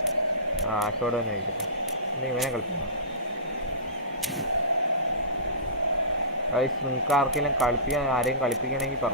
റാഷ്ഫോർഡ് തന്നെ കളിക്കട്ടെ. പിന്നെ ഇവനെ കളിപ്പിക്കണം. നിങ്ങൾക്ക് ആർക്കെങ്കിലും കളിപ്പിക്കാൻ, ആരെയും കളിപ്പിക്കണമെങ്കിൽ പറ,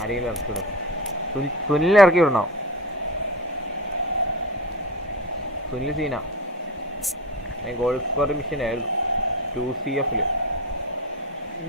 ആരെങ്കിലും ഇറക്കി വിടും. സുനിൽ ഇറക്കി വിടണോ? സുനിൽ സീന ഗോൾ സ്കോറിംഗ് മിഷനായിരുന്നു 2CF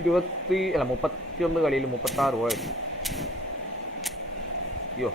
39 കളിയിൽ 36 പോയത്. അയ്യോ.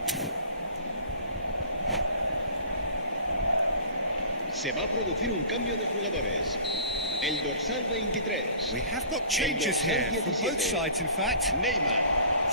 Se va a producir un cambio de jugadores. El dorsal 23. We have got changes here from both sides, in fact. Neymar.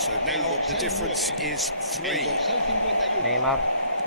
So now the difference is 3. Neymar.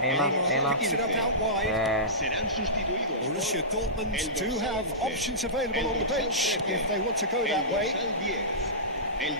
Picks it up out wide. Serán sustituidos. Borussia Dortmund do have options available on the bench if they want to go that way.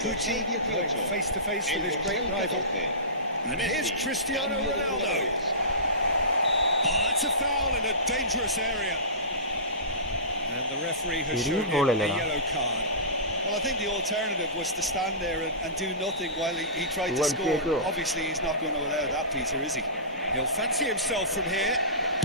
Guti going face to face with his great rival. And here's Cristiano Ronaldo. Oh, that's a foul in a dangerous area. And the referee has shown him a yellow card. Well, I think the alternative was to stand there and do nothing while he tried to score. Obviously, he's not going to allow that, Peter, is he? He'll fancy himself from here.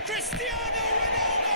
Cristiano Ronaldo!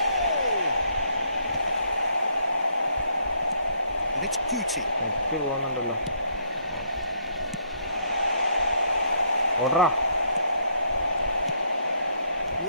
And it's Guti.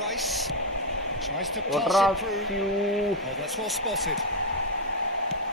Rice tries to pass it through. Oh, that's well spotted.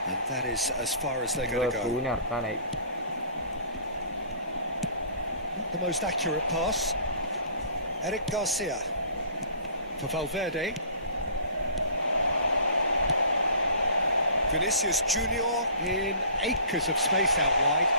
And that is as far as they're going to go. Not the most accurate pass. Eric Garcia for Valverde. Vinicius Junior in acres of space out wide.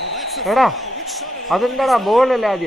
Oh, that's a foul. Which side of the ball is that?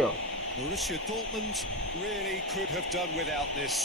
Borussia Dortmund really could have done without this.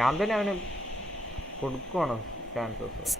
ഞാൻ തന്നെ അവന് കൊടുക്കുവാണ് chances.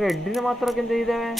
റെഡിന് മാത്രമൊക്കെ എന്ത് ചെയ്തവേ?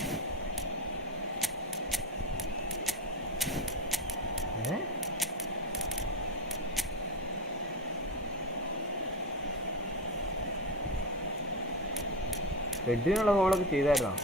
റെഡിനുള്ള ഗോളൊക്കെ ചെയ്തായിരുന്നോ?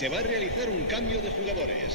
Se va a realizar un cambio de jugadores.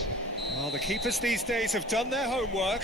Well, the keepers these days have done their homework.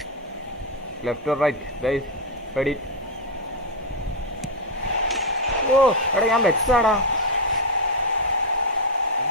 Left or right, guys, ready. Oh, എടാ ഞാൻ വെച്ചാടാ.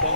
Well,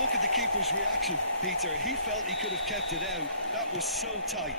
look at the keeper's reaction, Peter. He felt he could have kept it out. That was so tight.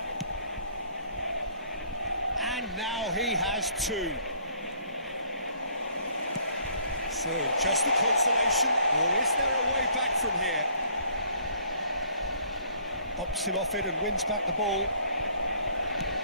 And now he has two. So, just the consolation, or is there a way back from here? Pops him off it and wins back the ball.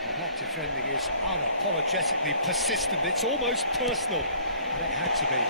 Well, that defending is unapologetically persistent. It's almost personal, and it had to be.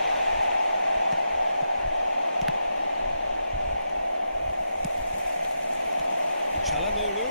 Çalhanoğlu.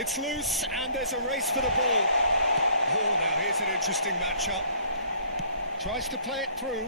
It's loose, and there's a race for the ball. Oh, now here's an interesting matchup. Tries to play it through.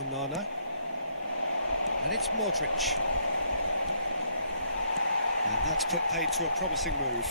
Onana. And it's Modric. And that's put paid to a promising move.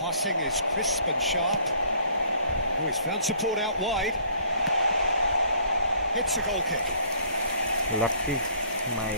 Passing is crisp and sharp. Oh, he's found support out wide. Hits a goal kick. Lucky my.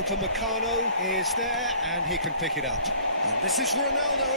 Upamecano is there, and he can pick it up. And this is Ronaldo.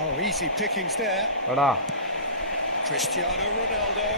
Oh, easy pickings there. എടാ Cristiano Ronaldo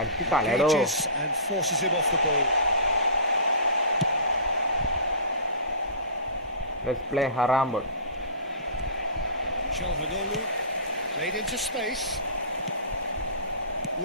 അടിച്ച് കളയടോ. reaches and forces him off the ball. Let's play Harambol. Çalhanoğlu played into space.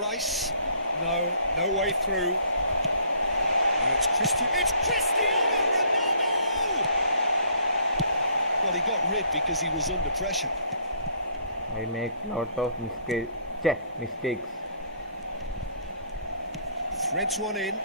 Rice, no way through. And it's Cristiano Ronaldo! Well, he got rid because he was under pressure. I make lot of mistakes. Threads one in.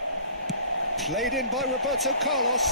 Played in by Roberto Carlos.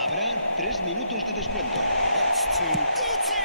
Habrá 3 minutos de descuento. That's to Guti!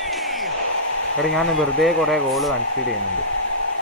എടാ ഞാൻ വെറുതെ കുറേ goal consider ചെയ്യുന്നുണ്ട്.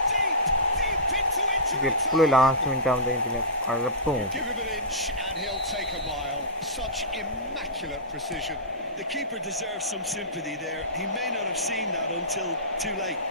Deep into injury എപ്പോഴും last minute ആകുമ്പോഴത്തേക്കും പിന്നെ കുഴപ്പം. Give him an inch and he'll take a mile. Such immaculate precision. The keeper deserves some sympathy there. He may not have seen that until too late.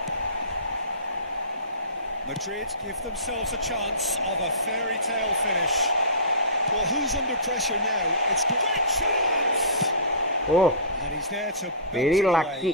Madrid give themselves a chance of a fairy tale finish. Well, who's under pressure now? It's Great chance! Oh, And he's there to belt very it away. lucky.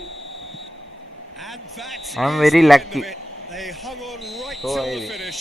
And that I'm is very the end lucky. of it. They hung on right So till the easy. finish.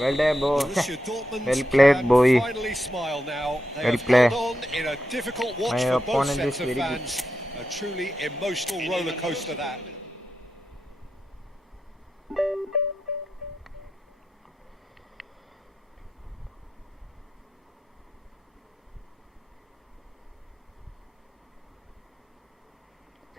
Well done, boy. Borussia Dortmund Well played, can boy. finally smile now. They Well have played. held on in a difficult watch My for both opponent sets is of very good. fans. A truly emotional roller coaster that.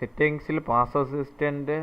സെറ്റിങ്സിൽ pass assistant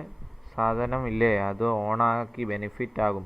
സാധനം ഇല്ലേ, അത് ഓണാക്കി benefit ആകും.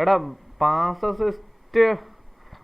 എടാ pass assist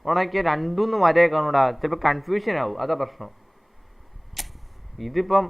ഓണാക്കിയ രണ്ടൂന്ന് വരെ കാണൂടാ, ചിലപ്പോൾ confusion ആവും, അതാ പ്രശ്നം. ഇതിപ്പം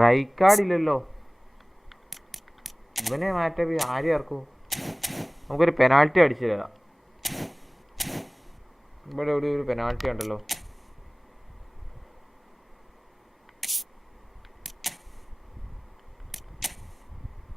റൈറ്റ് കാർഡ് ഇല്ലല്ലോ, ഇവനെ മാറ്റി ആരും ഇറക്കും. നമുക്കൊരു പെനാൽറ്റി അടിച്ചു തരാം. ഇവിടെ എവിടെ ഒരു പെനാൽറ്റി ഉണ്ടല്ലോ.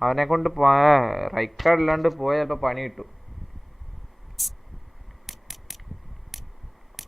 അവനെ കൊണ്ട് റൈറ്റ് കാർഡ് ഇല്ലാണ്ട് പോയാൽ ചിലപ്പോൾ പണി കിട്ടും.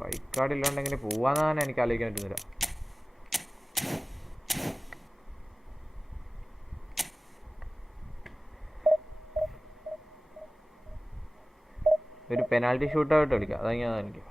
റൈറ്റ് കാർഡ് ഇല്ലാണ്ട് എങ്ങനെ പോവാന്നാണ് എനിക്ക് ആലോചിക്കാൻ പറ്റുന്നില്ല. ഒരു പെനാൽറ്റി ഷൂട്ടായിട്ട് കളിക്കാം, അതെങ്ങനെയാ എനിക്ക്.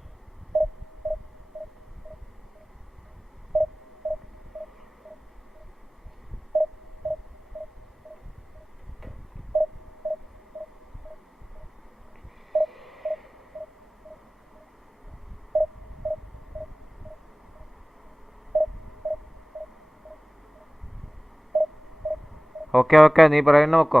ഓക്കെ ഓക്കെ, നീ പറയുന്ന നോക്കോ,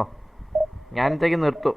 ഞാനത്തേക്ക് നിർത്തും.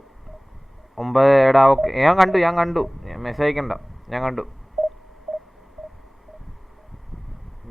9 എടാ. ഓക്കെ, ഞാൻ കണ്ടു മെസ്സേജ് അയക്കണ്ട, ഞാൻ കണ്ടു.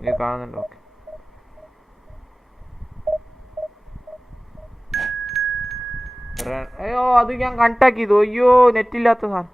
നീ കാണുന്നുണ്ട്? ഓക്കെ. അയ്യോ, അത് ഞാൻ കണക്ട് ചെയ്തു. അയ്യോ, നെറ്റില്ലാത്ത സാധനം.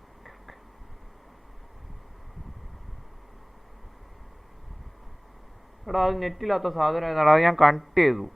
എടാ അത് നെറ്റില്ലാത്ത സാധനം എന്നാടാ, അത് ഞാൻ കണക്ട് ചെയ്തു.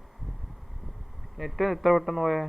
നെറ്റ് എത്ര പെട്ടെന്ന് പോയേ?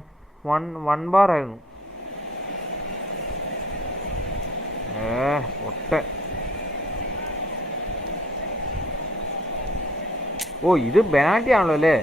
1 ബാർ ആയിരുന്നു. ഒട്ട. ഓ, ഇത് പെനാൽറ്റി ആണല്ലോ അല്ലേ?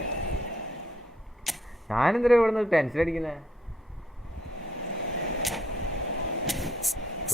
ഞാനെന്തിനാ ഇവിടെ നിന്ന് ടെൻഷൻ അടിക്കുന്നത്?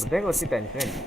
വെറുതെ കുറച്ച് ടെൻഷൻ അടിച്ചു.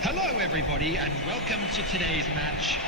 Hello everybody and welcome to today's match.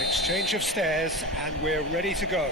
Exchange of stares and we're ready to go.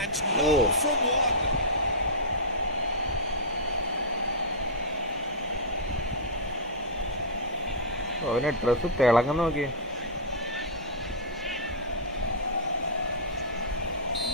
And no from one. അവനെ ഡ്രസ്സ് തിളങ്ങുന്ന നോക്കിയേ.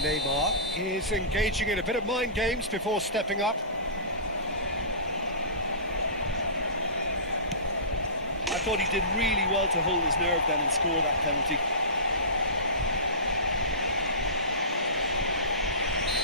Neymar is engaging in a bit of mind games before stepping up. I thought he did really well to hold his nerve then and score that penalty.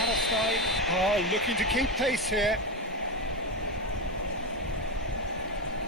Palestine looking to keep pace here.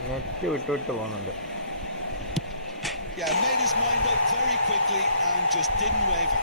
Net വിട്ട് വിട്ട് പോകുന്നുണ്ട്. Yeah, made his mind up very quickly and just didn't waver.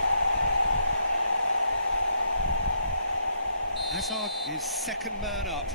Hazard is second man up.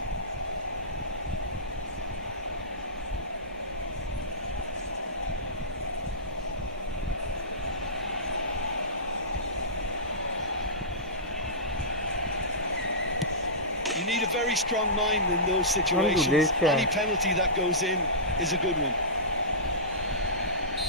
You need a very strong mind in those situations. Any penalty that goes in is a good one.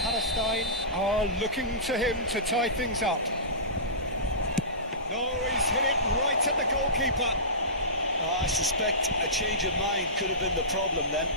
Palestine are looking to him to tie things up. No, he's hit it right at the goalkeeper. I suspect a change of mind could have been the problem then.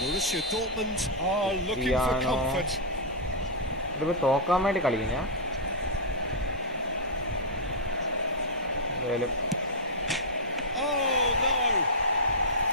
Borussia Dortmund are looking for comfort. ഇതിപ്പോ തോക്കാൻ വേണ്ടി കളിക്കുന്ന Oh no!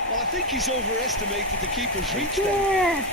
Well, I think he's overestimated the keeper's reach then.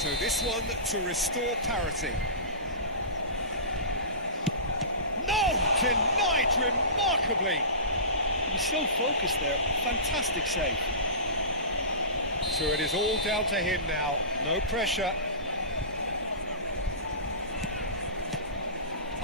So this one to restore parity. No! Denied remarkably! He was so focused there. Fantastic save. So it is all down to him now. No pressure.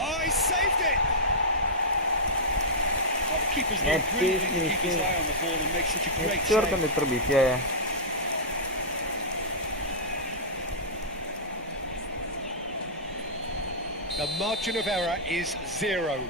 Oh, he saved it! Oh, the keeper's not brilliant to keep his eye on the ball and make such a great save. ഇത്ര ബിസിയായ The margin of error is 0.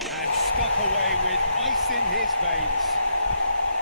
And stuck away with ice in his veins.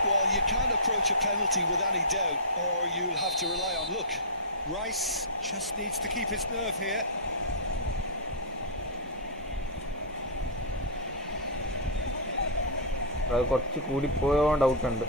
Well, you can't approach a penalty with any doubt, or you'll have to rely on luck. Rice just needs to keep his nerve here. അത് കുറച്ച് കൂടിപ്പോയോ doubt ഉണ്ട്.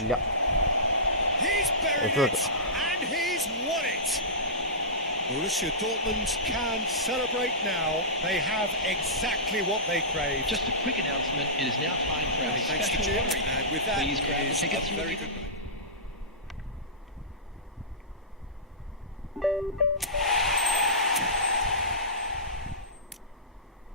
ഇല്ല, He's buried it, and he's won it. Borussia Dortmund can celebrate now. They have exactly what they craved. Just a quick announcement, it is now time for our Thanks to special Jim, lottery. and with that, Please grab it the is tickets a you very need. good.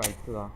കളിച്ചതാ.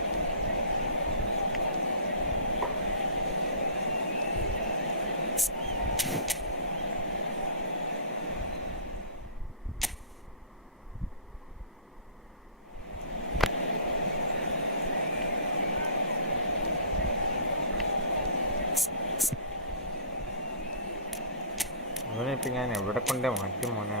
അവനിപ്പോൾ ഞാൻ എവിടെ കൊണ്ടേ മാറ്റും മോനെ.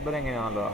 ഇവരെങ്ങനെയാണല്ലോ.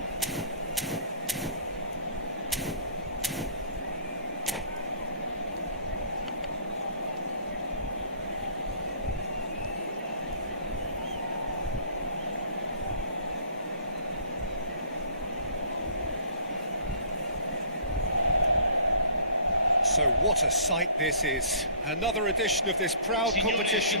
So what a sight this is. Another edition of this proud competition,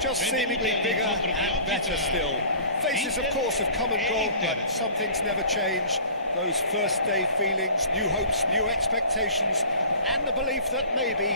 just seemingly bigger and better still. Faces, of course, have come and gone, but some things never change. Those first day feelings, new hopes, new expectations, and the belief that maybe,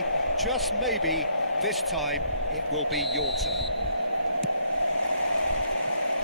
just maybe, this time it will be your turn.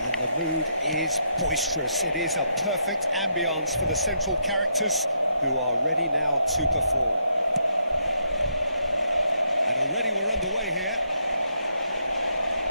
And the mood is boisterous. It is a perfect ambience for the central characters who are ready now to perform. And already we're underway here.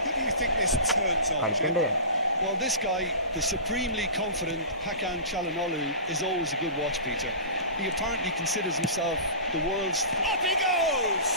Who do you think this turns on, Jim? Well, this guy, the supremely confident Hakan Çalhanoğlu, is always a good watch, Peter. He apparently considers himself the world's... Up he goes!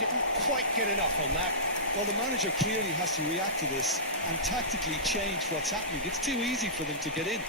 Didn't quite get enough on that. Well, the manager clearly has to react to this and tactically change what's happening. It's too easy for them to get in.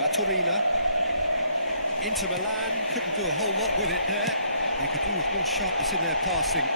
Baturina. Into Milan, couldn't do a whole lot with it there. They could do with more sharpness in their passing.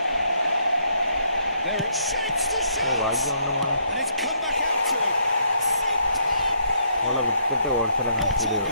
There it's shapes to shots! And it's come back out to him.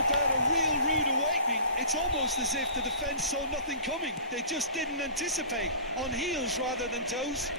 Talk about a real rude awakening. It's almost as if the defence saw nothing coming. They just didn't anticipate. On heels rather than toes.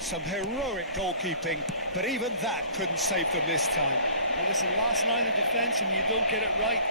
Some heroic goalkeeping, but even that couldn't save them this time. And listen, last line of defence and you don't get it right.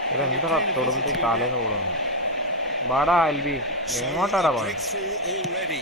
വാടാ എൽബി, So എങ്ങോട്ടാടാ a പോണെ? breakthrough already.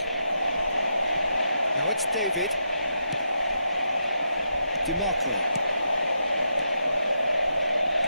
Now it's David. DiMarco.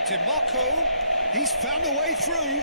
DiMarco. He's found a way through.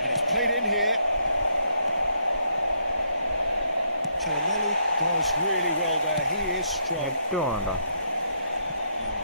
And it's played in here. Chalamelu does really well there. He is strong. Net വേണ്ട.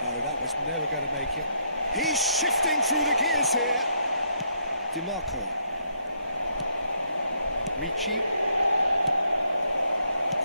No, that was never going to make it. He's shifting through the gears here. DiMarco. Ricci.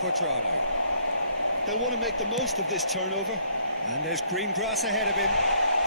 Quadrado. They'll want to make the most of this turnover. And there's green grass ahead of him.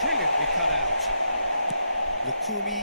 Brilliantly cut out. Lukumi.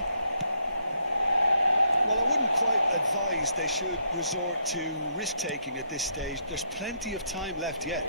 Well, I wouldn't quite advise they should resort to risk-taking at this stage. There's plenty of time left yet.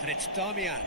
And it's Damian.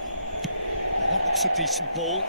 Well, that looks a decent ball.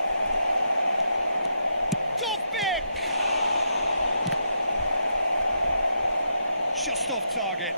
Dovbik! Just off target.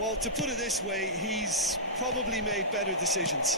Well, to put it this way, he's probably made better decisions.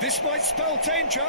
This might spell danger.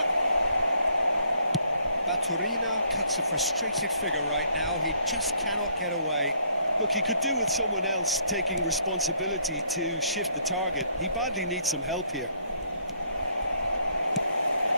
Baturina cuts a frustrated figure right now. He just cannot get away. Look, he could do with someone else taking responsibility to shift the target. He badly needs some help here.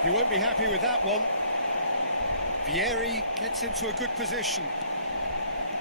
He won't be happy with that one. Vieri gets into a good position.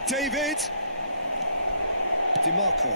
David! DiMarco.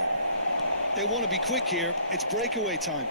They want to be quick here. It's breakaway time.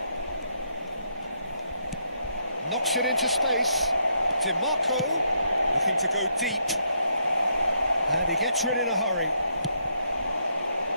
Knocks it into space. DiMarco looking to go deep. And he gets rid in a hurry.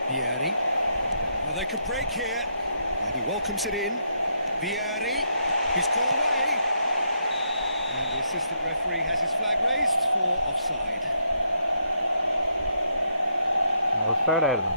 Vieri. Well, they could break here. And he welcomes it in. Vieri. He's got away. And the assistant referee has his flag raised for offside. Outside ആയിരുന്നു.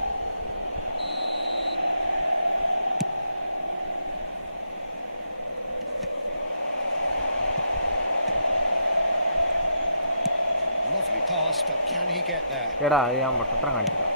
Lovely pass, but can he get there? എടാ അത് ഞാൻ വട്ടത്രം കാണിച്ചില്ല.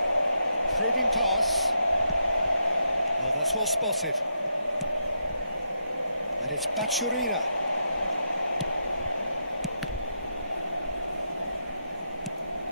Probing pass. Oh, that's well spotted. And it's Baturina.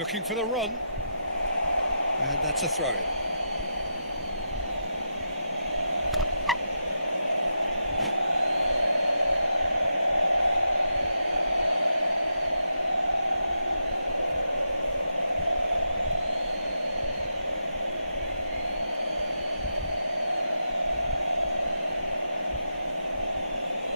Looking for the run. And that's a throw-in.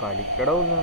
കളിക്കട ഒന്ന്.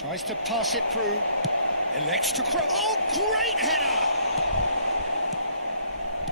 Tries to pass it through. Elects to cross. Oh, great header!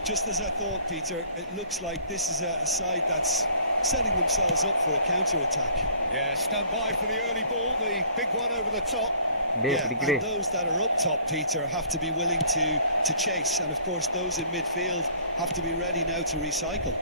Just as I thought, Peter, it looks like this is a side that's setting themselves up for a counter-attack. Yeah, stand by for the early ball, the big one over the top. And those that are up top, Peter, have to be willing to chase. And of course, those in midfield have to be ready now to recycle.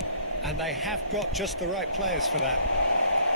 And they have got just the right players for that.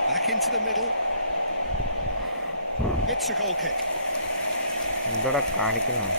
Back into the middle. It's a goal kick. എന്താടാ കാണിക്കുന്നത്?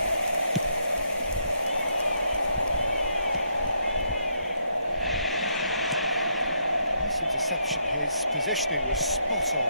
Nice interception. His positioning was spot on.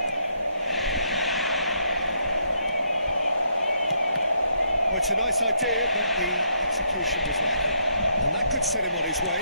Oh, it's a nice idea, but the execution was lacking. And that could set him on his way.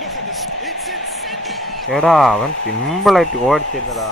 Look at this. It's incendiary! എടാ അവൻ സിമ്പിളായിട്ട് ഓടിച്ചിരുന്നടാ.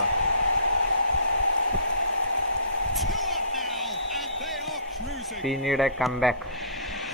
പിന്നീട് comeback.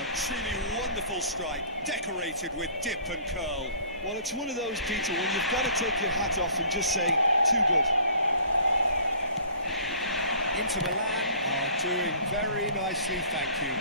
A truly wonderful strike, decorated with dip and curl. Well, it's one of those, Peter, when you've got to take your hat off and just say, too good. Inter Milan are doing very nicely, thank you.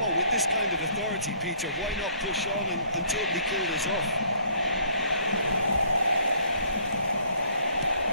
Well, with this kind of authority, Peter, why not push on and totally kill this off?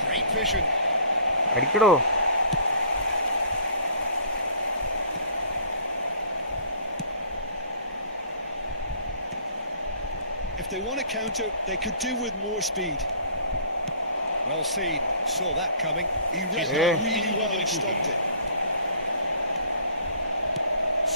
Great vision. അടിക്കടോ. If they want to counter, they could do with more speed. Well seen, saw that coming. He read that really well and stopped it.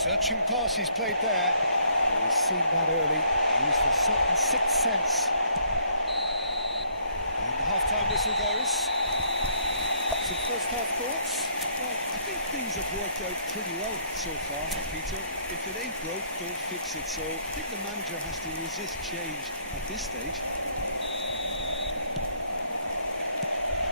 Searching pass he's played there. He's seen that early. Used the certain sixth sense. And the half-time whistle goes. Some first half thoughts? Well, I think things have worked out pretty well so far, Peter. If it ain't broke, don't fix it. So I think the manager has to resist change at this stage.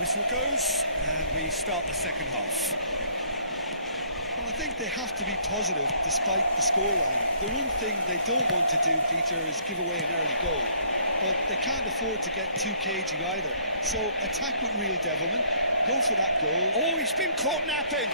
Whistle goes, and we start the second half. Well, I think they have to be positive despite the scoreline. The one thing they don't want to do, Peter, is give away an early goal. But they can't afford to get too cagey either. So attack with real devilment. Go for that goal. Oh, he's been caught napping.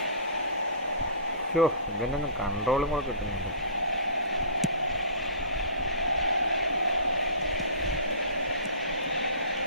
ഇവനൊന്നും കൺട്രോളും കൂടെ കിട്ടുന്നുണ്ട്.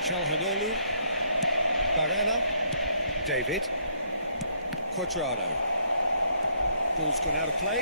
Calhanoglu, Varane, David, Quadrado. Ball's gone out of play.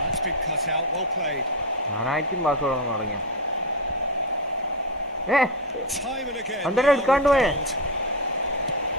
That's been cut out, well played. ഞാനായിരിക്കും pass തുടങ്ങാൻ തുടങ്ങിയ. Time and again. അന്തരം എടുക്കാണ്ട് പോയേ.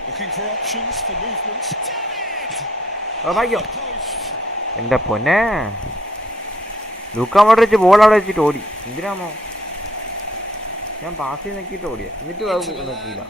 Looking for options for movement. ഭാഗ്യോ. എന്റെ പൊന്നെ, ലൂക്കാ മോഡ്രിച്ച് ബോൾ അവിടെ വെച്ചിട്ട് ഓടി. എന്തിനാമോ ഞാൻ പാസ് ചെയ്ത് നോക്കിയിട്ട് ഓടിയ, എന്നിട്ട് നോക്കിയില്ല.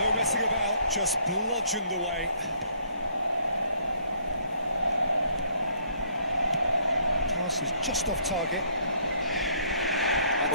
No messing about, just bludgeoned away. Pass is just off target. And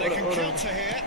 they can counter here.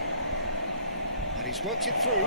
And he's worked it through.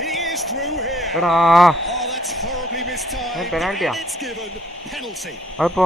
He is through here. Oh, that's horribly mistimed. Penalty. It's given penalty. അപ്പോ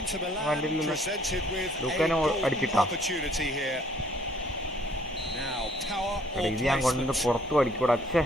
Inter Milan presented with a golden opportunity here. Now power or ഇത് ഞാൻ കൊണ്ട് പുറത്തു അടിക്കൂടാ. അച്ഛേ,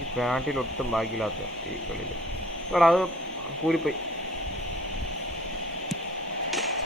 ഈ പെനാൾട്ടിയിൽ ഒട്ടും ബാക്കിയില്ലാത്ത ഈ കളിയിൽ. അത് കൂടിപ്പോയി.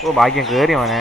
ഓ ഭാഗ്യം കയറി മോനെ.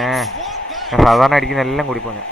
ഞാൻ സാധാരണ അടിക്കുന്ന എല്ലാം കൂടിപ്പോന്നെ.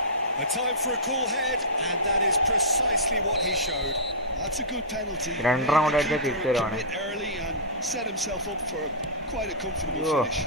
A time for a cool head, and that is precisely what he showed. That's a good penalty. രണ്ടെണ്ണം കൂടെ അടിച്ചാൽ തിരിച്ചു തരുവാണ്. Early and set himself up for quite a comfortable finish.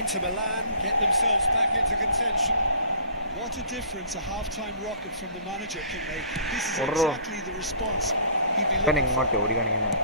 Inter Milan get themselves back into contention. What a difference a half-time rocket from the manager can make. This is exactly the response he'd be looking for. ഇങ്ങോട്ട് ഓടി കാണിക്കുന്നത്.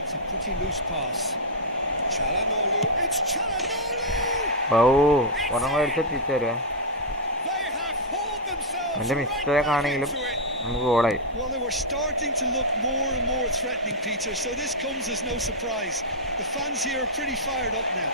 It's a pretty loose pass. Calhanoglu, it's Calhanoglu. ഓ ഒരെണ്ണം കൂടെ അടിച്ചാൽ തിരിച്ചു തരുവേ. എന്റെ mistake ആണെങ്കിലും നമുക്ക് ഗോളായി. Well, they were starting to look more and more threatening, Peter, so this comes as no surprise. The fans here are pretty fired up now.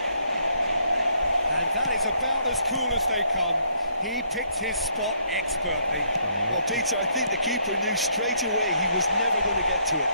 And that is about as cool as they come. He picked his spot expertly. Well, Peter, I think the keeper knew straight away he was never going to get to it.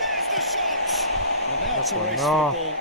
There's the shot! Well, now it's a race for the ball.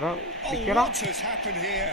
Oh, what has happened here?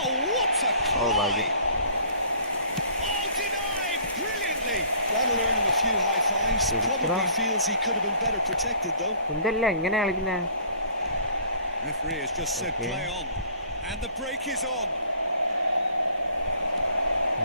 Oh, what a try! Oh, denied brilliantly. That'll earn him a few high fives. Probably feels he could have been better protected, though. എന്തെല്ലാം എങ്ങനെ കളിക്കുന്നേ? Referee has just said play on, and the break is on.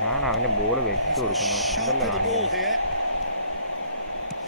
ഞാൻ അവന് ball വെച്ചു കൊടുക്കുന്നു.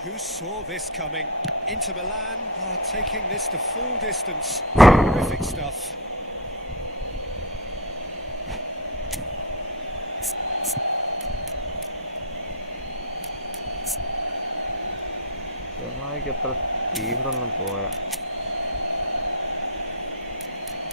Who saw this coming? Inter Milan are taking this to full distance. Terrific stuff. എത്ര തീവ്രൊന്നും പോരാ.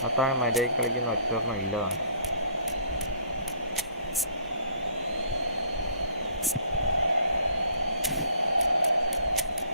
അത്താണ് മര്യാദയ്ക്ക് കളിക്കുന്ന ഒറ്റൊരെണ്ണം ഇല്ലതാണ്.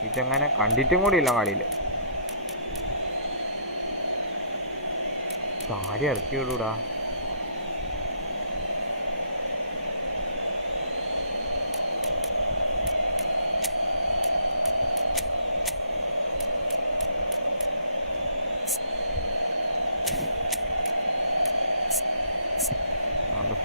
ഇതങ്ങനെ കണ്ടിട്ടും കൂടി ഇല്ല കളിയിൽ. ആരെ ഇറക്കി വിടൂടാ.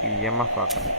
PMF ആക്കണം.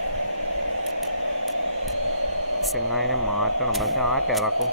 ചെങ്ങായിനെ മാറ്റണം. പക്ഷെ ആറ്റിറക്കും.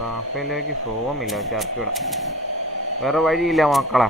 റാഫേലേക്ക് സുഖമില്ല. പക്ഷെ ഇറക്കി വിടാം. വേറെ വഴിയില്ല മക്കളെ.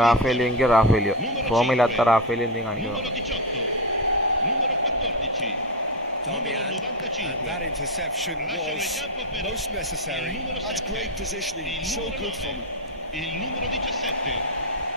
റാഫേലെങ്കിൽ റാഫേലിയോ. ഫോമില്ലാത്ത റാഫേലി എന്തെങ്കിലും കാണിക്കുക. And that interception was most necessary. That's great positioning, so good from him. Il numero 17,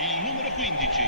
il numero 15,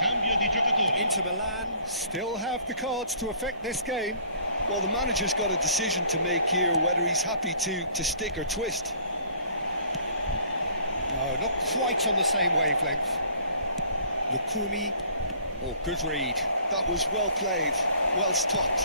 cambio di giocatore. Inter Milan still have the cards to affect this game. Well, the manager's got a decision to make here, whether he's happy to stick or twist. No, not quite on the same wavelength. Lukumi, oh, good read. That was well played, well stopped.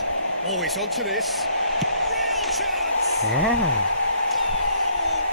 Always onto this. Real chance! Yeah.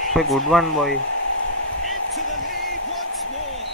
It's a good one, boy. Into the lead once more.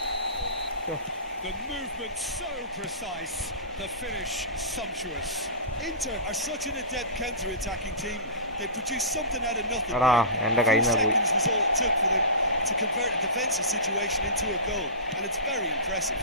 The movement so precise, the finish sumptuous. Inter are such an adept counter-attacking team. They produced something out of nothing. And 2 seconds was all it took for them to convert a defensive situation into a goal, and it's very impressive.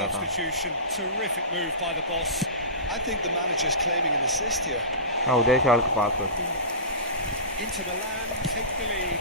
Substitution, terrific move by the boss. I think the manager's claiming an assist here. Inter Milan take the lead.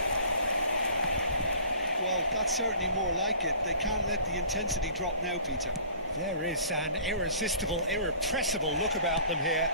Well, that's certainly more like it. They can't let the intensity drop now, Peter. There is an irresistible, irrepressible look about them here.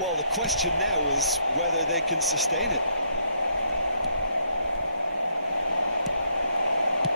Well, the question now is whether they can sustain it.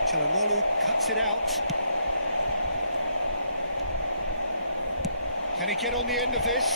Çalhanoğlu cuts it out. Can he get on the end of this?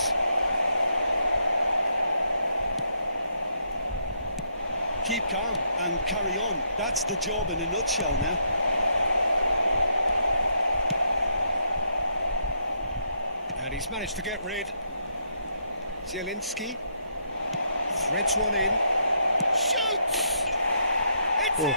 Keep calm and carry on. That's the job in a nutshell now. And he's managed to get rid. Zielinski threads one in. Shoots! It's in!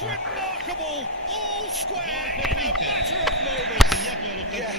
Remarkable, all square in a matter of moments. Yeah,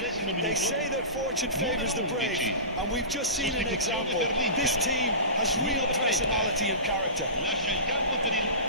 they say that fortune favours the brave, and we've just seen an example. This team has real personality and character.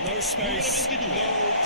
No space, no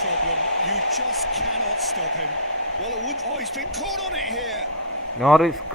problem. You just cannot stop him. Well, it would. Oh, he's been caught on it here. No risk.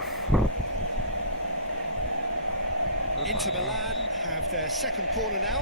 Inter Milan have their second corner now.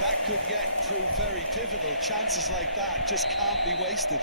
That could get through very pivotal. Chances like that just can't be wasted.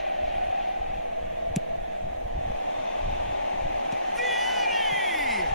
Varane!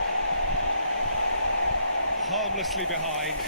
Harmlessly behind.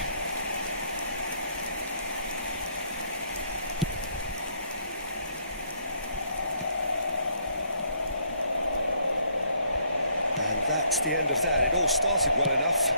And that's the end of that. It all started well enough.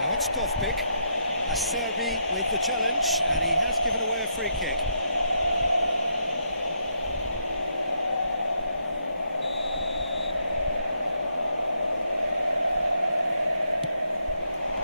Now it's Dovbik. Acerbi with the challenge, and he has given away a free kick.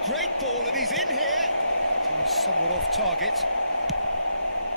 Great ball, and he's in here. He's somewhat off target.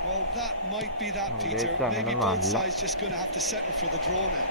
Well, that might be that, Peter. Maybe both sides just going to have to settle for the draw now.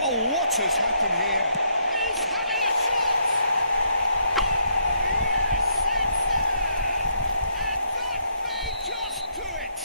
Oh, what has happened here? He's having a shot! Oh, yes, it's there! And that may just do it!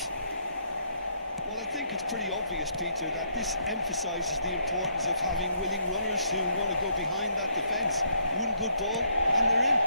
Well, I think it's pretty obvious, Peter, that this emphasises the importance of having willing runners who want to go behind that defence. One good ball, and they're in.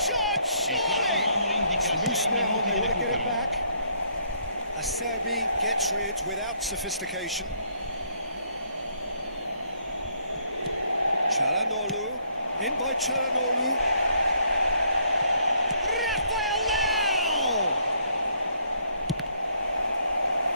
Shot, surely! It's loose now, they want to get it back. Acerbi gets rid without sophistication. Çalhanoğlu, in by Çalhanoğlu. Rafael Leao!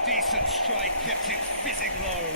Decent strike, kept it fizzing low.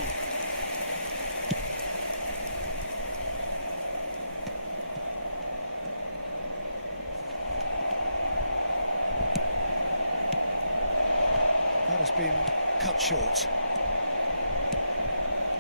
That has been cut short.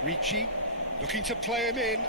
Ricci looking to play him in.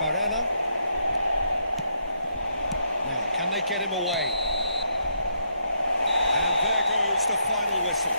Varane. Now, can they get him away? And there goes the final whistle.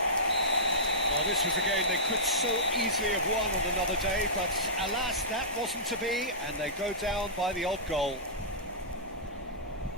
Well, this was a game they could so easily have won on another day, but alas, that wasn't to be, and they go down by the odd goal.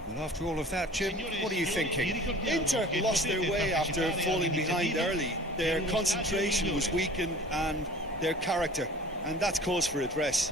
Well, after all of that, Jim, what are you thinking? Inter lost their way after falling behind early. Their concentration was weakened and their character, and that's cause for address.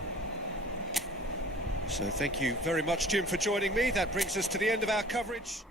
So thank you very much, Jim, for joining me. That brings us to the end of our coverage.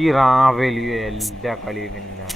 ഈ റാവലിയോ എല്ലാ കളിയും പിന്നെ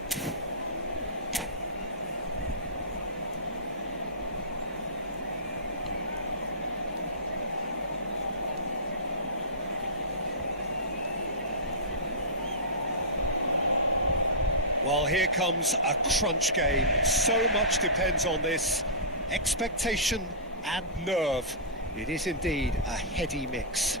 Well, here comes a crunch game. So much depends on this. Expectation and nerve. It is indeed a heady mix.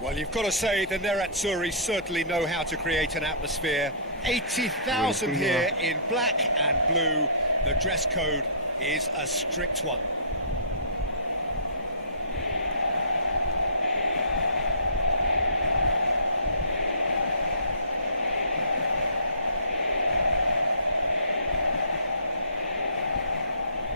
Well, you've got to say the Nerazzurri certainly know how to create an atmosphere. 80,000 here in black and blue. The dress code is a strict one.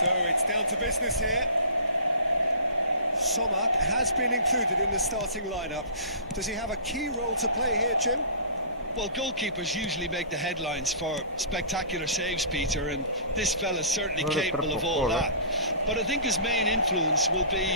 So it's down to business here. Sommer has been included in the starting lineup. Does he have a key role to play here, Jim? Well, goalkeepers usually make the headlines for spectacular saves, Peter, and this fella's certainly capable of all that. But I think his main influence will be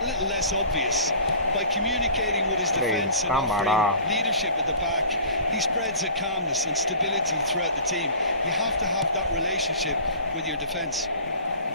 a little less obvious. By communicating with his defence and offering leadership at the back, he spreads a calmness and stability throughout the team. You have to have that relationship with your defence.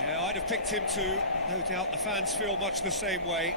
Yeah, I'd have picked him too. No doubt the fans feel much the same way.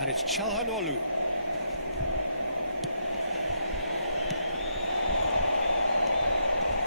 And it's Çalhanoğlu.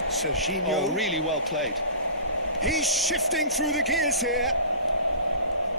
Serginho. Oh, really well played. He's shifting through the gears here.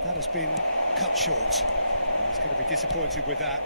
That has been cut short. He's going to be disappointed with that.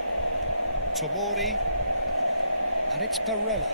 Tomori. And it's Barella.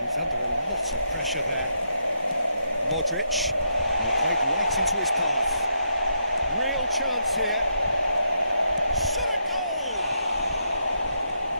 He's under a lot of pressure there. Modric. Played right into his path. Real chance here. Shot a goal!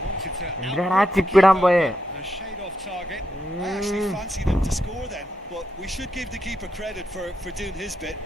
Wanted to എന്തിനാ ചിപ്പിടാൻ പോയേ? a shade off target. I actually fancied him to score then, but we should give the keeper credit for doing his bit.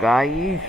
Guys,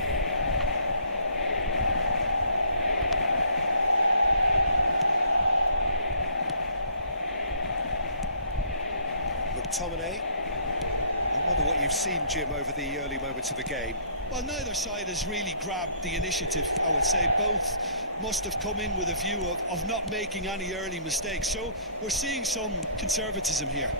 McTominay. I wonder what you've seen, Jim, over the early moments of the game. Well, neither side has really grabbed the initiative, I would say. Both must have come in with a view of not making any early mistakes. So we're seeing some conservatism here.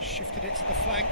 Shifted it to the flank.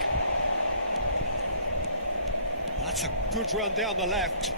That's a good run down the left.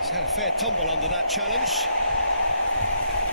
He's had a fair tumble under that challenge.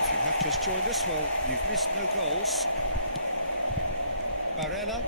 If you have just joined us, well, you've missed no goals. Barella.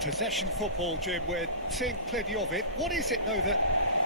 Possession football, Jim, we're seeing plenty of it. What is it, though, that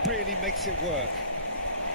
really makes it work?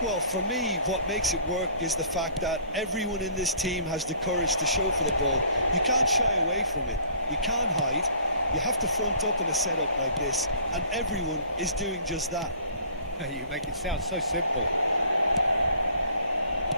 Well, for me, what makes it work is the fact that everyone in this team has the courage to show for the ball. You can't shy away from it. You can't hide. You have to front up in a setup like this, and everyone is doing just that. You make it sound so simple.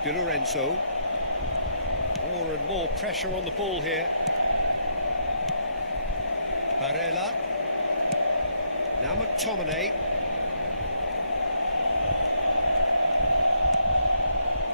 Di Lorenzo. More and more pressure on the ball here. Barella. Now McTominay.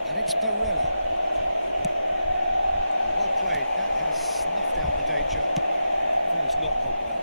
And it's Barella. Well played. That has snuffed out the danger. It has not gone well.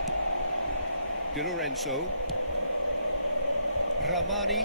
Di Lorenzo. Ramani.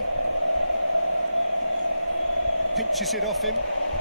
Pinches it off him.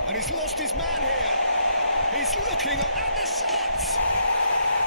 And he's lost his man here. He's looking at the shots.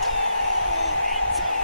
Goal! Inter!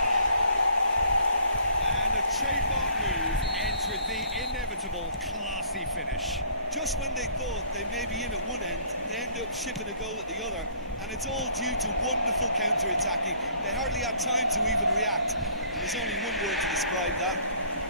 And a trademark move ends with the inevitable classy finish. Just when they thought they may be in at one end, they end up shipping a goal at the other, and it's all due to wonderful counter-attacking. They hardly had time to even react. And there's only one word to describe that: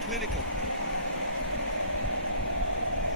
clinical.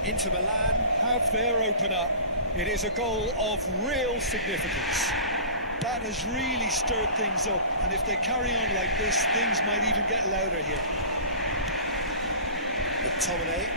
Inter Milan have their opener. It is a goal of real significance. That has really stirred things up, and if they carry on like this, things might even get louder here. McTominay.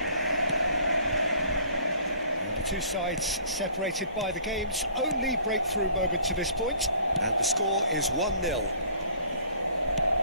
And the two sides separated by the game's only breakthrough moment to this point. And the score is 1-0.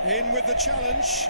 In with the challenge.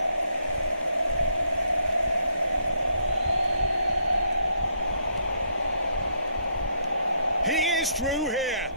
He is through here.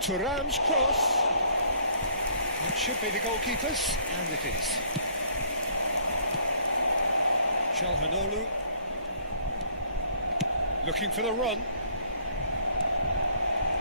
Thuram's cross. It should be the goalkeeper's, and it is. Calhanoglu. Looking for the run.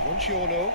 Buongiorno.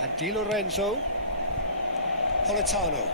And Di Lorenzo. Politano.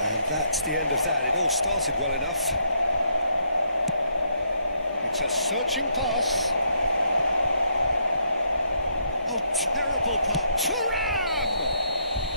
And that's the end of that. It all started well enough. It's a searching pass. Oh, terrible pass. Thuram!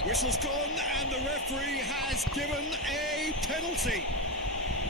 Whistle's gone and the referee has given a penalty.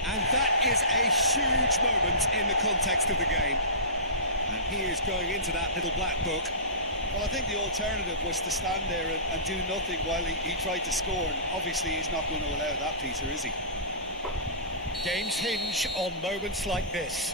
And that is a huge moment in the context of the game. And he is going into that little black book. Well, I think the alternative was to stand there and do nothing while he tried to score, and obviously he's not going to allow that, Peter, is he? Games hinge on moments like this.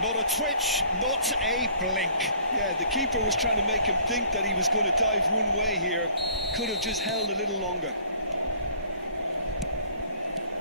Not a twitch, not a blink. Yeah, the keeper was trying to make him think that he was going to dive one way here. Could have just held a little longer.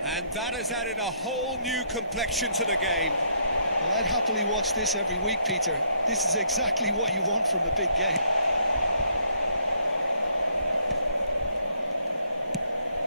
And that has added a whole new complexion to the game. Well, I'd happily watch this every week, Peter. This is exactly what you want from a big game.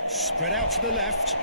Spread out to the left.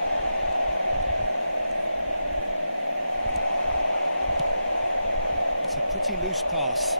It's a pretty loose pass.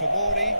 Tomori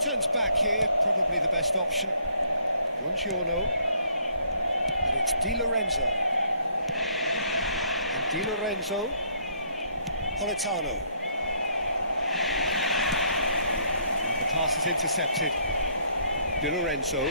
turns back here, probably the best option. Buongiorno. And it's Di Lorenzo. And Di Lorenzo. Politano. And the pass is intercepted. Di Lorenzo.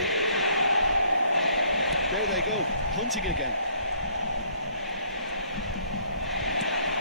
There they go, hunting again.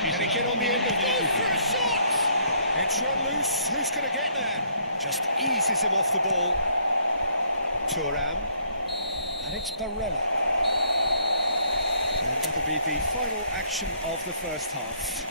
Can he get on the end of goal for a shot? It's run loose. Who's going to get there? Just eases him off the ball. Thuram. And it's Barella. And that'll be the final action of the first half.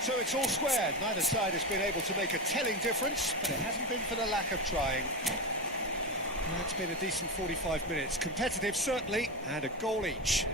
So it's all square. Neither side has been able to make a telling difference, but it hasn't been for the lack of trying. Well, it's been a decent 45 minutes. Competitive, certainly, and a goal each.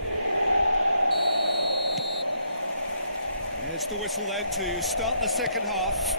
There's the whistle then to start the second half.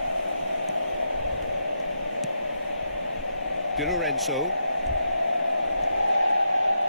Di Lorenzo.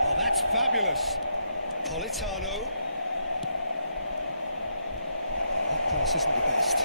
Oh, that's fabulous. Politano. That pass isn't the best.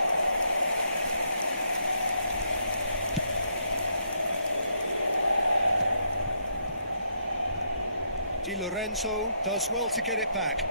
Di Lorenzo does well to get it back.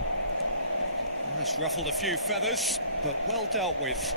That's ruffled a few feathers, but well dealt with.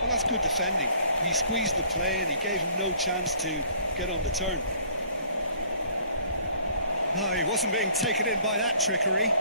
Well, that's good defending. He squeezed the play and he gave him no chance to get on the turn. No, he wasn't being taken in by that trickery.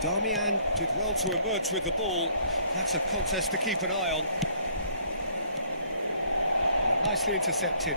Darmian did well to emerge with the ball. That's a contest to keep an eye on. Nicely intercepted.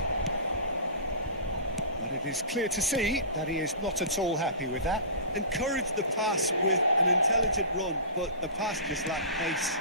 But it is clear to see that he is not at all happy with that. Encouraged the pass with an intelligent run, but the pass just lacked pace.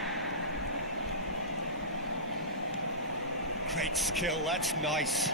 Great skill, that's nice.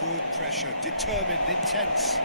Good pressure, determined, intense.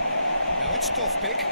Now it's Dovbik.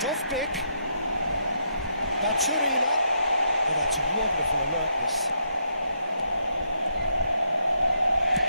Dovbik. Baturina. Oh, that's wonderful alertness.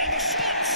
And the shots!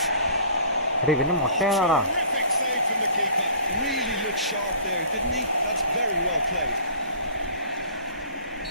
എടി ഇവന്റെ മുട്ടയാടാ. Terrific save from the keeper. Really looked sharp there, didn't he? That's very well played.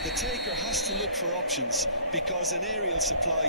The taker has to look for options because an aerial supply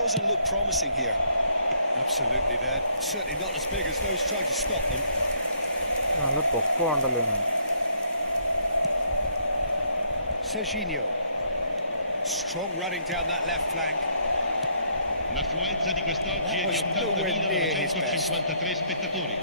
doesn't look promising here. Absolutely, there. Certainly not as big as those trying to stop them. നല്ല പൊക്കമുണ്ടല്ലോ ഇവന്. Serginho. Strong running down that left flank. L'affluenza di quest'oggi è That di was nowhere near his best. 80.953 spettatori.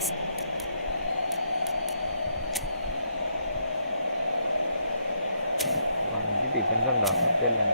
വണ്ടി defence ഉണ്ടോ? ഇതെല്ലാം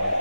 പോലെ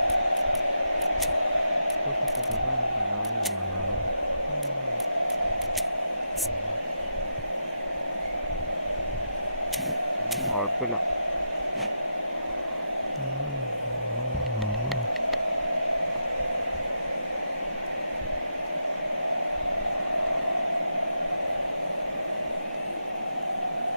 കുഴപ്പമില്ല.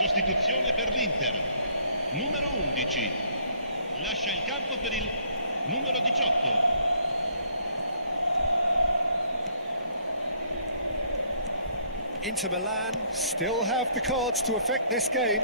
Sostituzione per l'Inter. Numero 11. Lascia il campo per il numero 18. Inter Milan still have the cards to affect this game.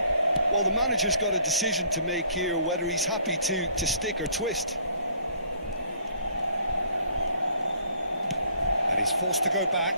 Well, the manager's got a decision to make here, whether he's happy to stick or twist. And he's forced to go back.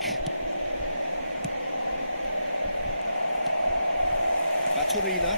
Baturina.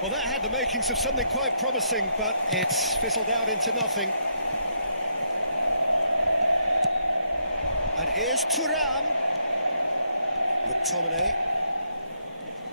Well, that had the makings of something quite promising, but it's fizzled out into nothing. And here's Thuram. McTominay.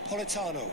Politano.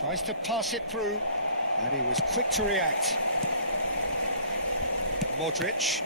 Tries to pass it through, and he was quick to react. Modric.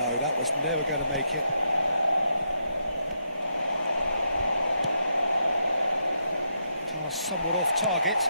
No, that was never going to make it. Somewhat off target.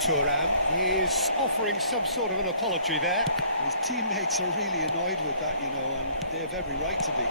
Thuram is offering some sort of an apology there. His teammates are really annoyed with that, you know, and they have every right to be.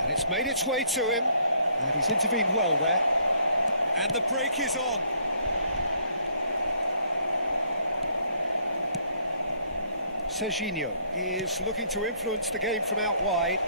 And it's made its way to him, and he's intervened well there. And the break is on. Serginho is looking to influence the game from out wide.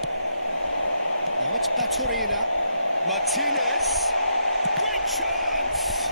Now it's Baturina. Martinez. Great chance!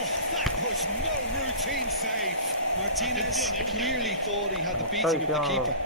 Oh, that was no routine save. Martinez clearly thought he had the beating of the keeper.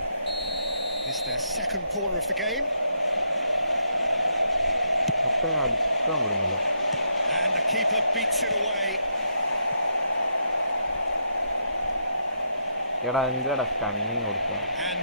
It's their second corner of the game. And the keeper beats it away. And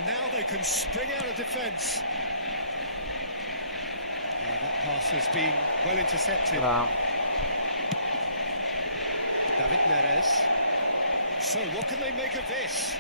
now they can spring out of defence. That pass has been well intercepted. David Neres. So what can they make of this?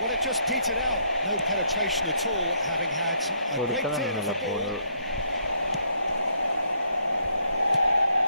Well, it just petered out. No penetration at all, having had a great deal of the ball.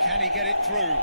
Can he get it through?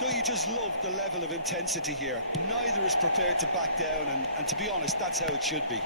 Don't you just love the level of intensity here? Neither is prepared to back down, and to be honest, that's how it should be.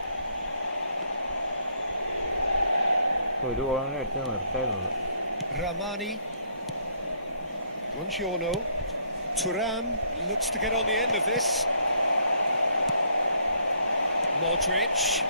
Ramani. Buongiorno. Thuram looks to get on the end of this. Modric.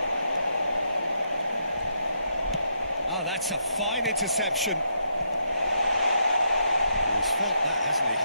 Oh, that's a fine interception. He's felt that, hasn't he?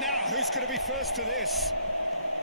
Now, who's going to be first to this?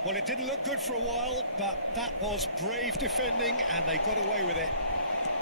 Well, it didn't look good for a while, but that was brave defending, and they got away with it.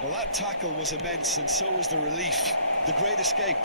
Well, that tackle was immense, and so was the relief. The great escape.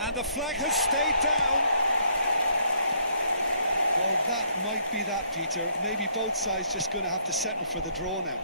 And the flag has stayed down. Well, that might be that, Peter. Maybe both sides just going to have to settle for the draw now.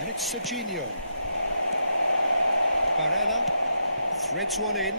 And it's Serginho. Varane threads one in.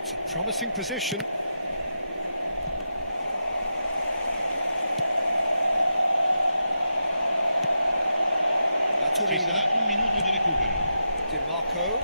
It's a promising position. Ci sarà un minuto di recupero. Di Marco.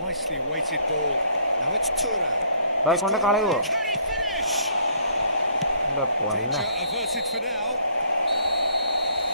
Nicely weighted ball. Now it's Thuram. Can he finish? Danger averted for now.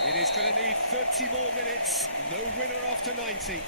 It is going to need 30 more minutes. No winner after 90.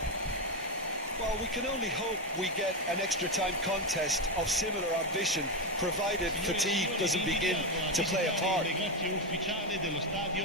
Well, we can only hope we get an extra time contest of similar ambition, provided fatigue doesn't begin to play a part.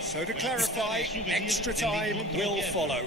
So to clarify, extra time will follow.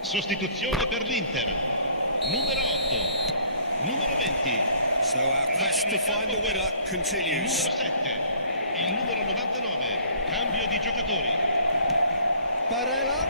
Sostituzione per l'Inter. Numero 8. Numero 20. So our quest to find the winner continues. Numero 7. Il numero 99. Cambio di giocatori. Barella.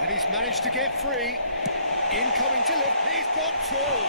And he's managed to get free. Incoming delivery. He's got through.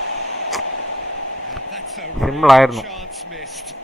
That's a real chance missed.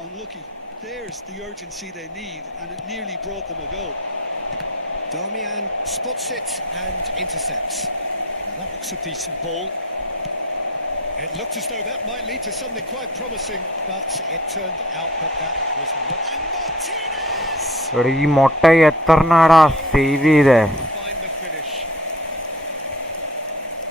Unlucky. There's the urgency they need, and it nearly brought them a goal. Darmian spots it and intercepts. That looks a decent ball. It looked as though that might lead to something quite promising, but it turned out that that was not. And Martinez! Find the finish.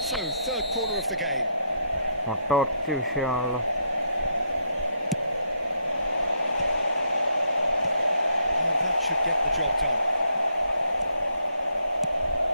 So, third corner of the game. That should get the job done.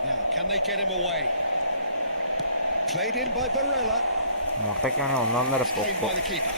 Now, can they get him away? Played in by Barella. Saved by the keeper.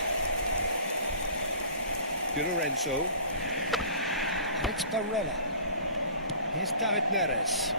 Di Lorenzo. And it's Barella. Here's David Neres.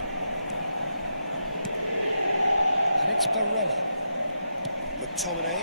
And it's Barella. McTominay.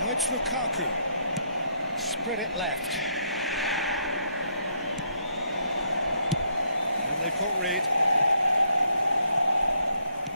Now it's Lukaku. Spread it left. they've caught Reed.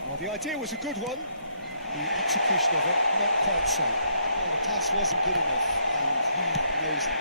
Well, the idea was a good one. The execution of it, not quite so. Well, the pass wasn't good enough, and he knows it.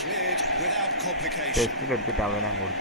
Cleared without complication. ടെസ്റ്റിലെടുത്തിട്ട് അവനെ അങ്ങോട്ട്.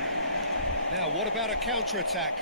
Now, what about a counter-attack?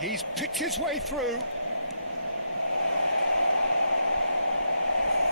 He's picked his way through.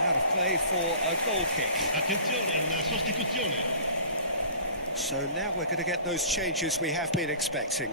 Out of play for a goal kick. Attenzione, una sostituzione. So now we're going to get those changes we have been expecting.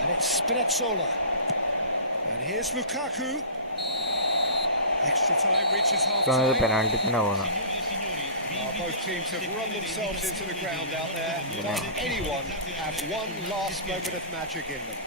And it's Spinazzola. And here's Lukaku. Extra time reaches half-time. Penalty തന്നെ പോകുന്നത്. Both teams have run themselves into the ground out there. Does anyone have one last moment of magic in them?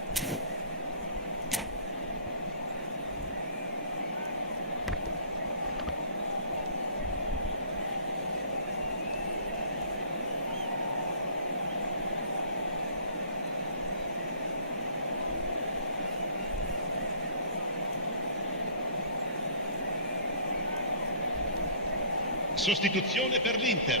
Sostituzione per l'Inter.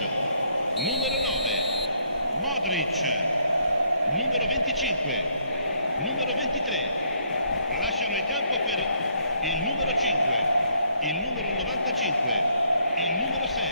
Numero 9, Modric. Numero 25, numero 23. Lasciano il campo per il numero 5, il numero 95, il numero 6.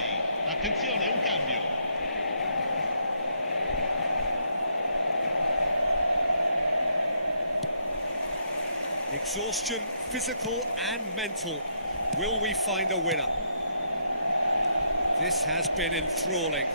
Attenzione, un cambio. Exhaustion, physical and mental. Will we find a winner? This has been enthralling.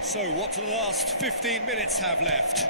So what do the last 15 minutes have left?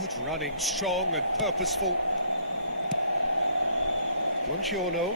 Good running, strong and purposeful. Buongiorno.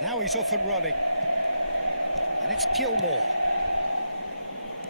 Now he's off and running. And it's Gilmore.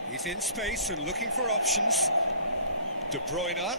He's in space and looking for options. De Bruyne.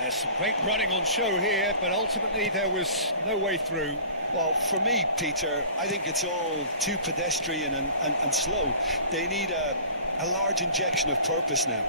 There's some great running on show here, but ultimately there was no way through. Well, for me, Peter, I think it's all too pedestrian and slow. They need a large injection of purpose now.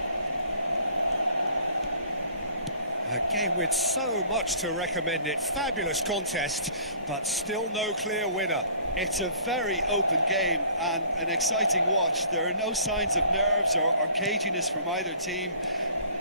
A game with so much to recommend it. Fabulous contest, but still no clear winner. It's a very open game and an exciting watch. There are no signs of nerves or caginess from either team.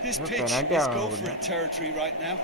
This pitch is go for it territory right now.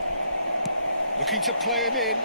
Looking to play him in.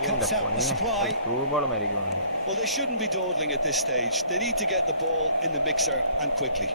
He cuts out the supply. Well, they shouldn't be dawdling at this stage. They need to get the ball in the mixer and quickly.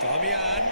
Damian.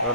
I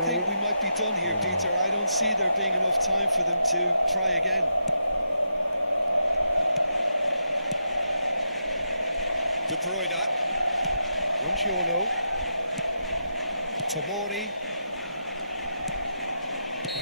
think we might be done here, Peter. I don't see there being enough time for them to try again. De Bruyne. Buongiorno. Tomori.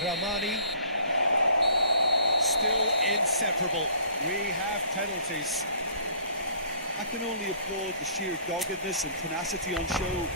Ramani. Still inseparable. We have penalties. I can only applaud the sheer doggedness and tenacity on show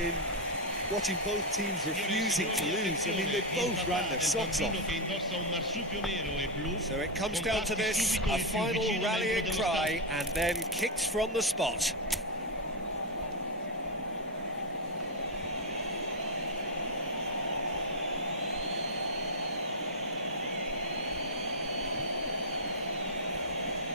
in watching both teams refusing to lose. I mean, they both ran their socks off. So it comes down to this, a final rallying cry, and then kicked from the spot.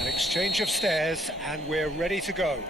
An exchange of stares, and we're ready to go.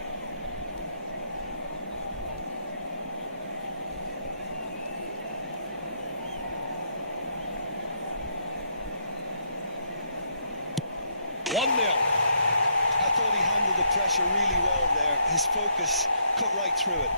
I thought he handled the pressure really well there. His focus cut right through it.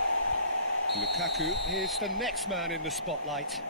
Lukaku is the next man in the spotlight.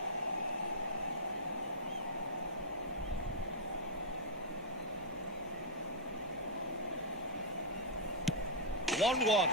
1-1.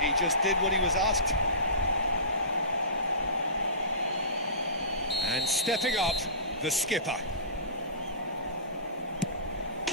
He just did what he was asked. And stepping up, the skipper.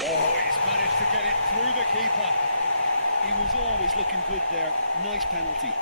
Oh, he's managed to get it through the keeper. He was always looking good there. Nice penalty.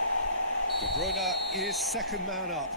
De Bruyne is second man up.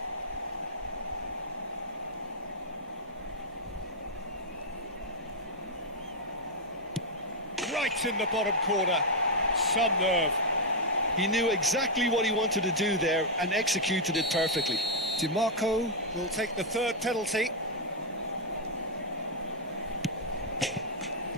Right in the bottom corner. Some nerve. He knew exactly what he wanted to do there and executed it perfectly. DiMarco will take the third penalty.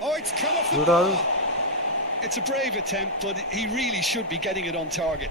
Oh, it's come off the Good bar. all. It's a brave attempt, but he really should be getting it on target.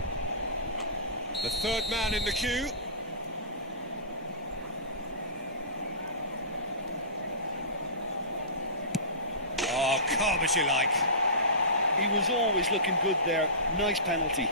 The third man in the queue. Oh, calm as you like. He was always looking good there. Nice penalty.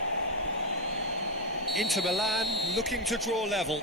Inter Milan looking to draw level.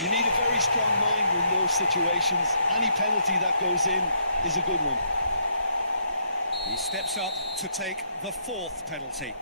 You need a very strong mind in those situations. Any penalty that goes in is a good one. He steps up to take the fourth penalty.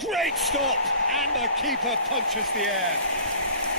Great stop! And the keeper punches the air.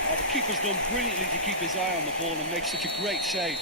The keeper's done brilliantly to keep his eye on the ball and make such a great save.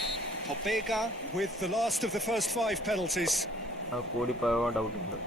Pobega with the last of the first 5 penalties. കൂടിപ്പോയ doubt ഉണ്ട്.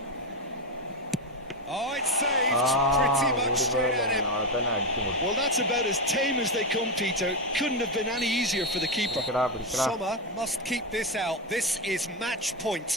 Oh, it's saved pretty much straight at him. നാളെ തന്നെ അടിച്ചു കൊടുക്കും. Well, that's about as tame as they come, Peter. Couldn't have been any easier for the keeper. പിടിക്കടാ. Sommer must keep this out. This is match point.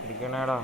പിടിക്കണേടാ.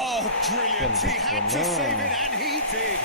Oh, brilliant. He had to save it, and he did.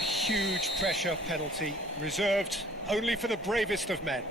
A huge pressure penalty, reserved only for the bravest of men.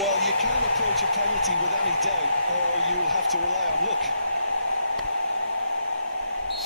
Well, you can't approach a penalty with any doubt, or you'll have to rely on luck.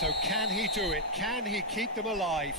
So can he do it? Can he keep them alive?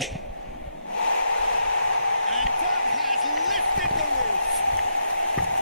And that has lifted the roof.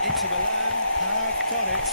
Inter Milan have done it.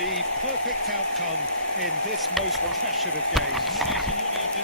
The perfect outcome in this most passionate game.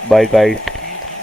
Bye guys.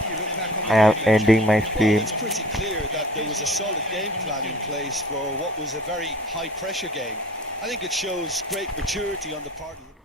You look back on the I am game, ending my Well, stream. it's pretty clear that there was a solid game plan in place for what was a very high-pressure game. I think it shows great maturity on the part of the